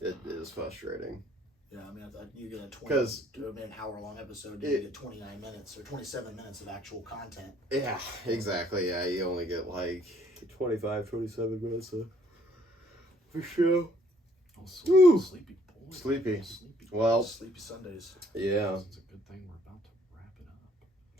It is frustrating. Yeah, I mean, you get an hour-long episode, you get 29 minutes or 27 minutes of actual content. Yeah, exactly. Yeah, you only get 25, 27 minutes for show. Oh, Woo! Sleepy boy. Sleepy. Sleepy. Well, Sleepy Sundays. Yeah. It's a good thing we're about to wrap it up.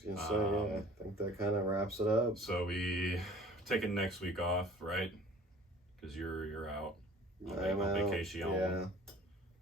I was gonna say, yeah, I think that kind of wraps it up. So we taking next week off, right? Because you're out on vacation. Yeah.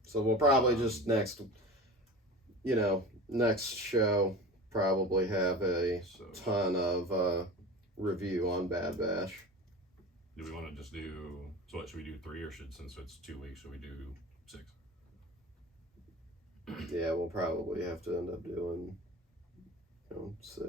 So we'll probably just next show probably have a ton of review on Bad Batch. Do we want to just do? So what should we do? 3 or since it's 2 weeks, should we do 6? Yeah, we'll probably have to end up doing 6.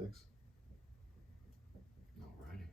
Alrighty.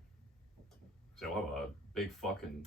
So we'll have a big fucking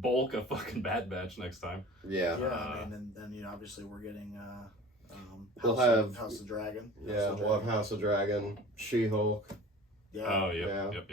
bulk of fucking Bad Batch next time. Yeah. Yeah, I mean, and then obviously we're getting We'll have House of Dragon. We'll have House of Dragon, She-Hulk. Yeah. Oh Yeah. Yep.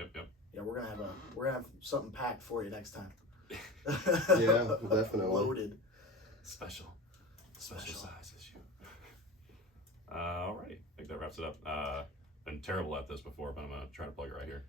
Yeah, we're gonna have something packed for you next time. Yeah, definitely. Loaded. Special size issue. Alrighty, I think that wraps it up. Been terrible at this before, but I'm gonna try to plug it right here.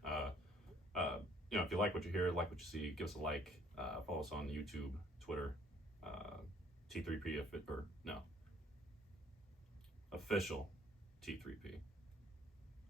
If you like what you hear, like what you see, give us a like. Follow us on YouTube, Twitter, T3P official T3P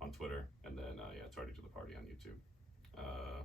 on Twitter, and then Tardy to the Party on YouTube. I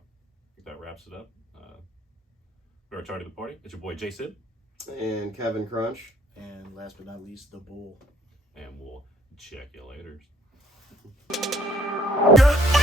think that wraps it up. We're Tardy to the Party. It's your boy J Sid And Kevin Crunch. And last but not least, the Bull. and we'll check you later. Yeah.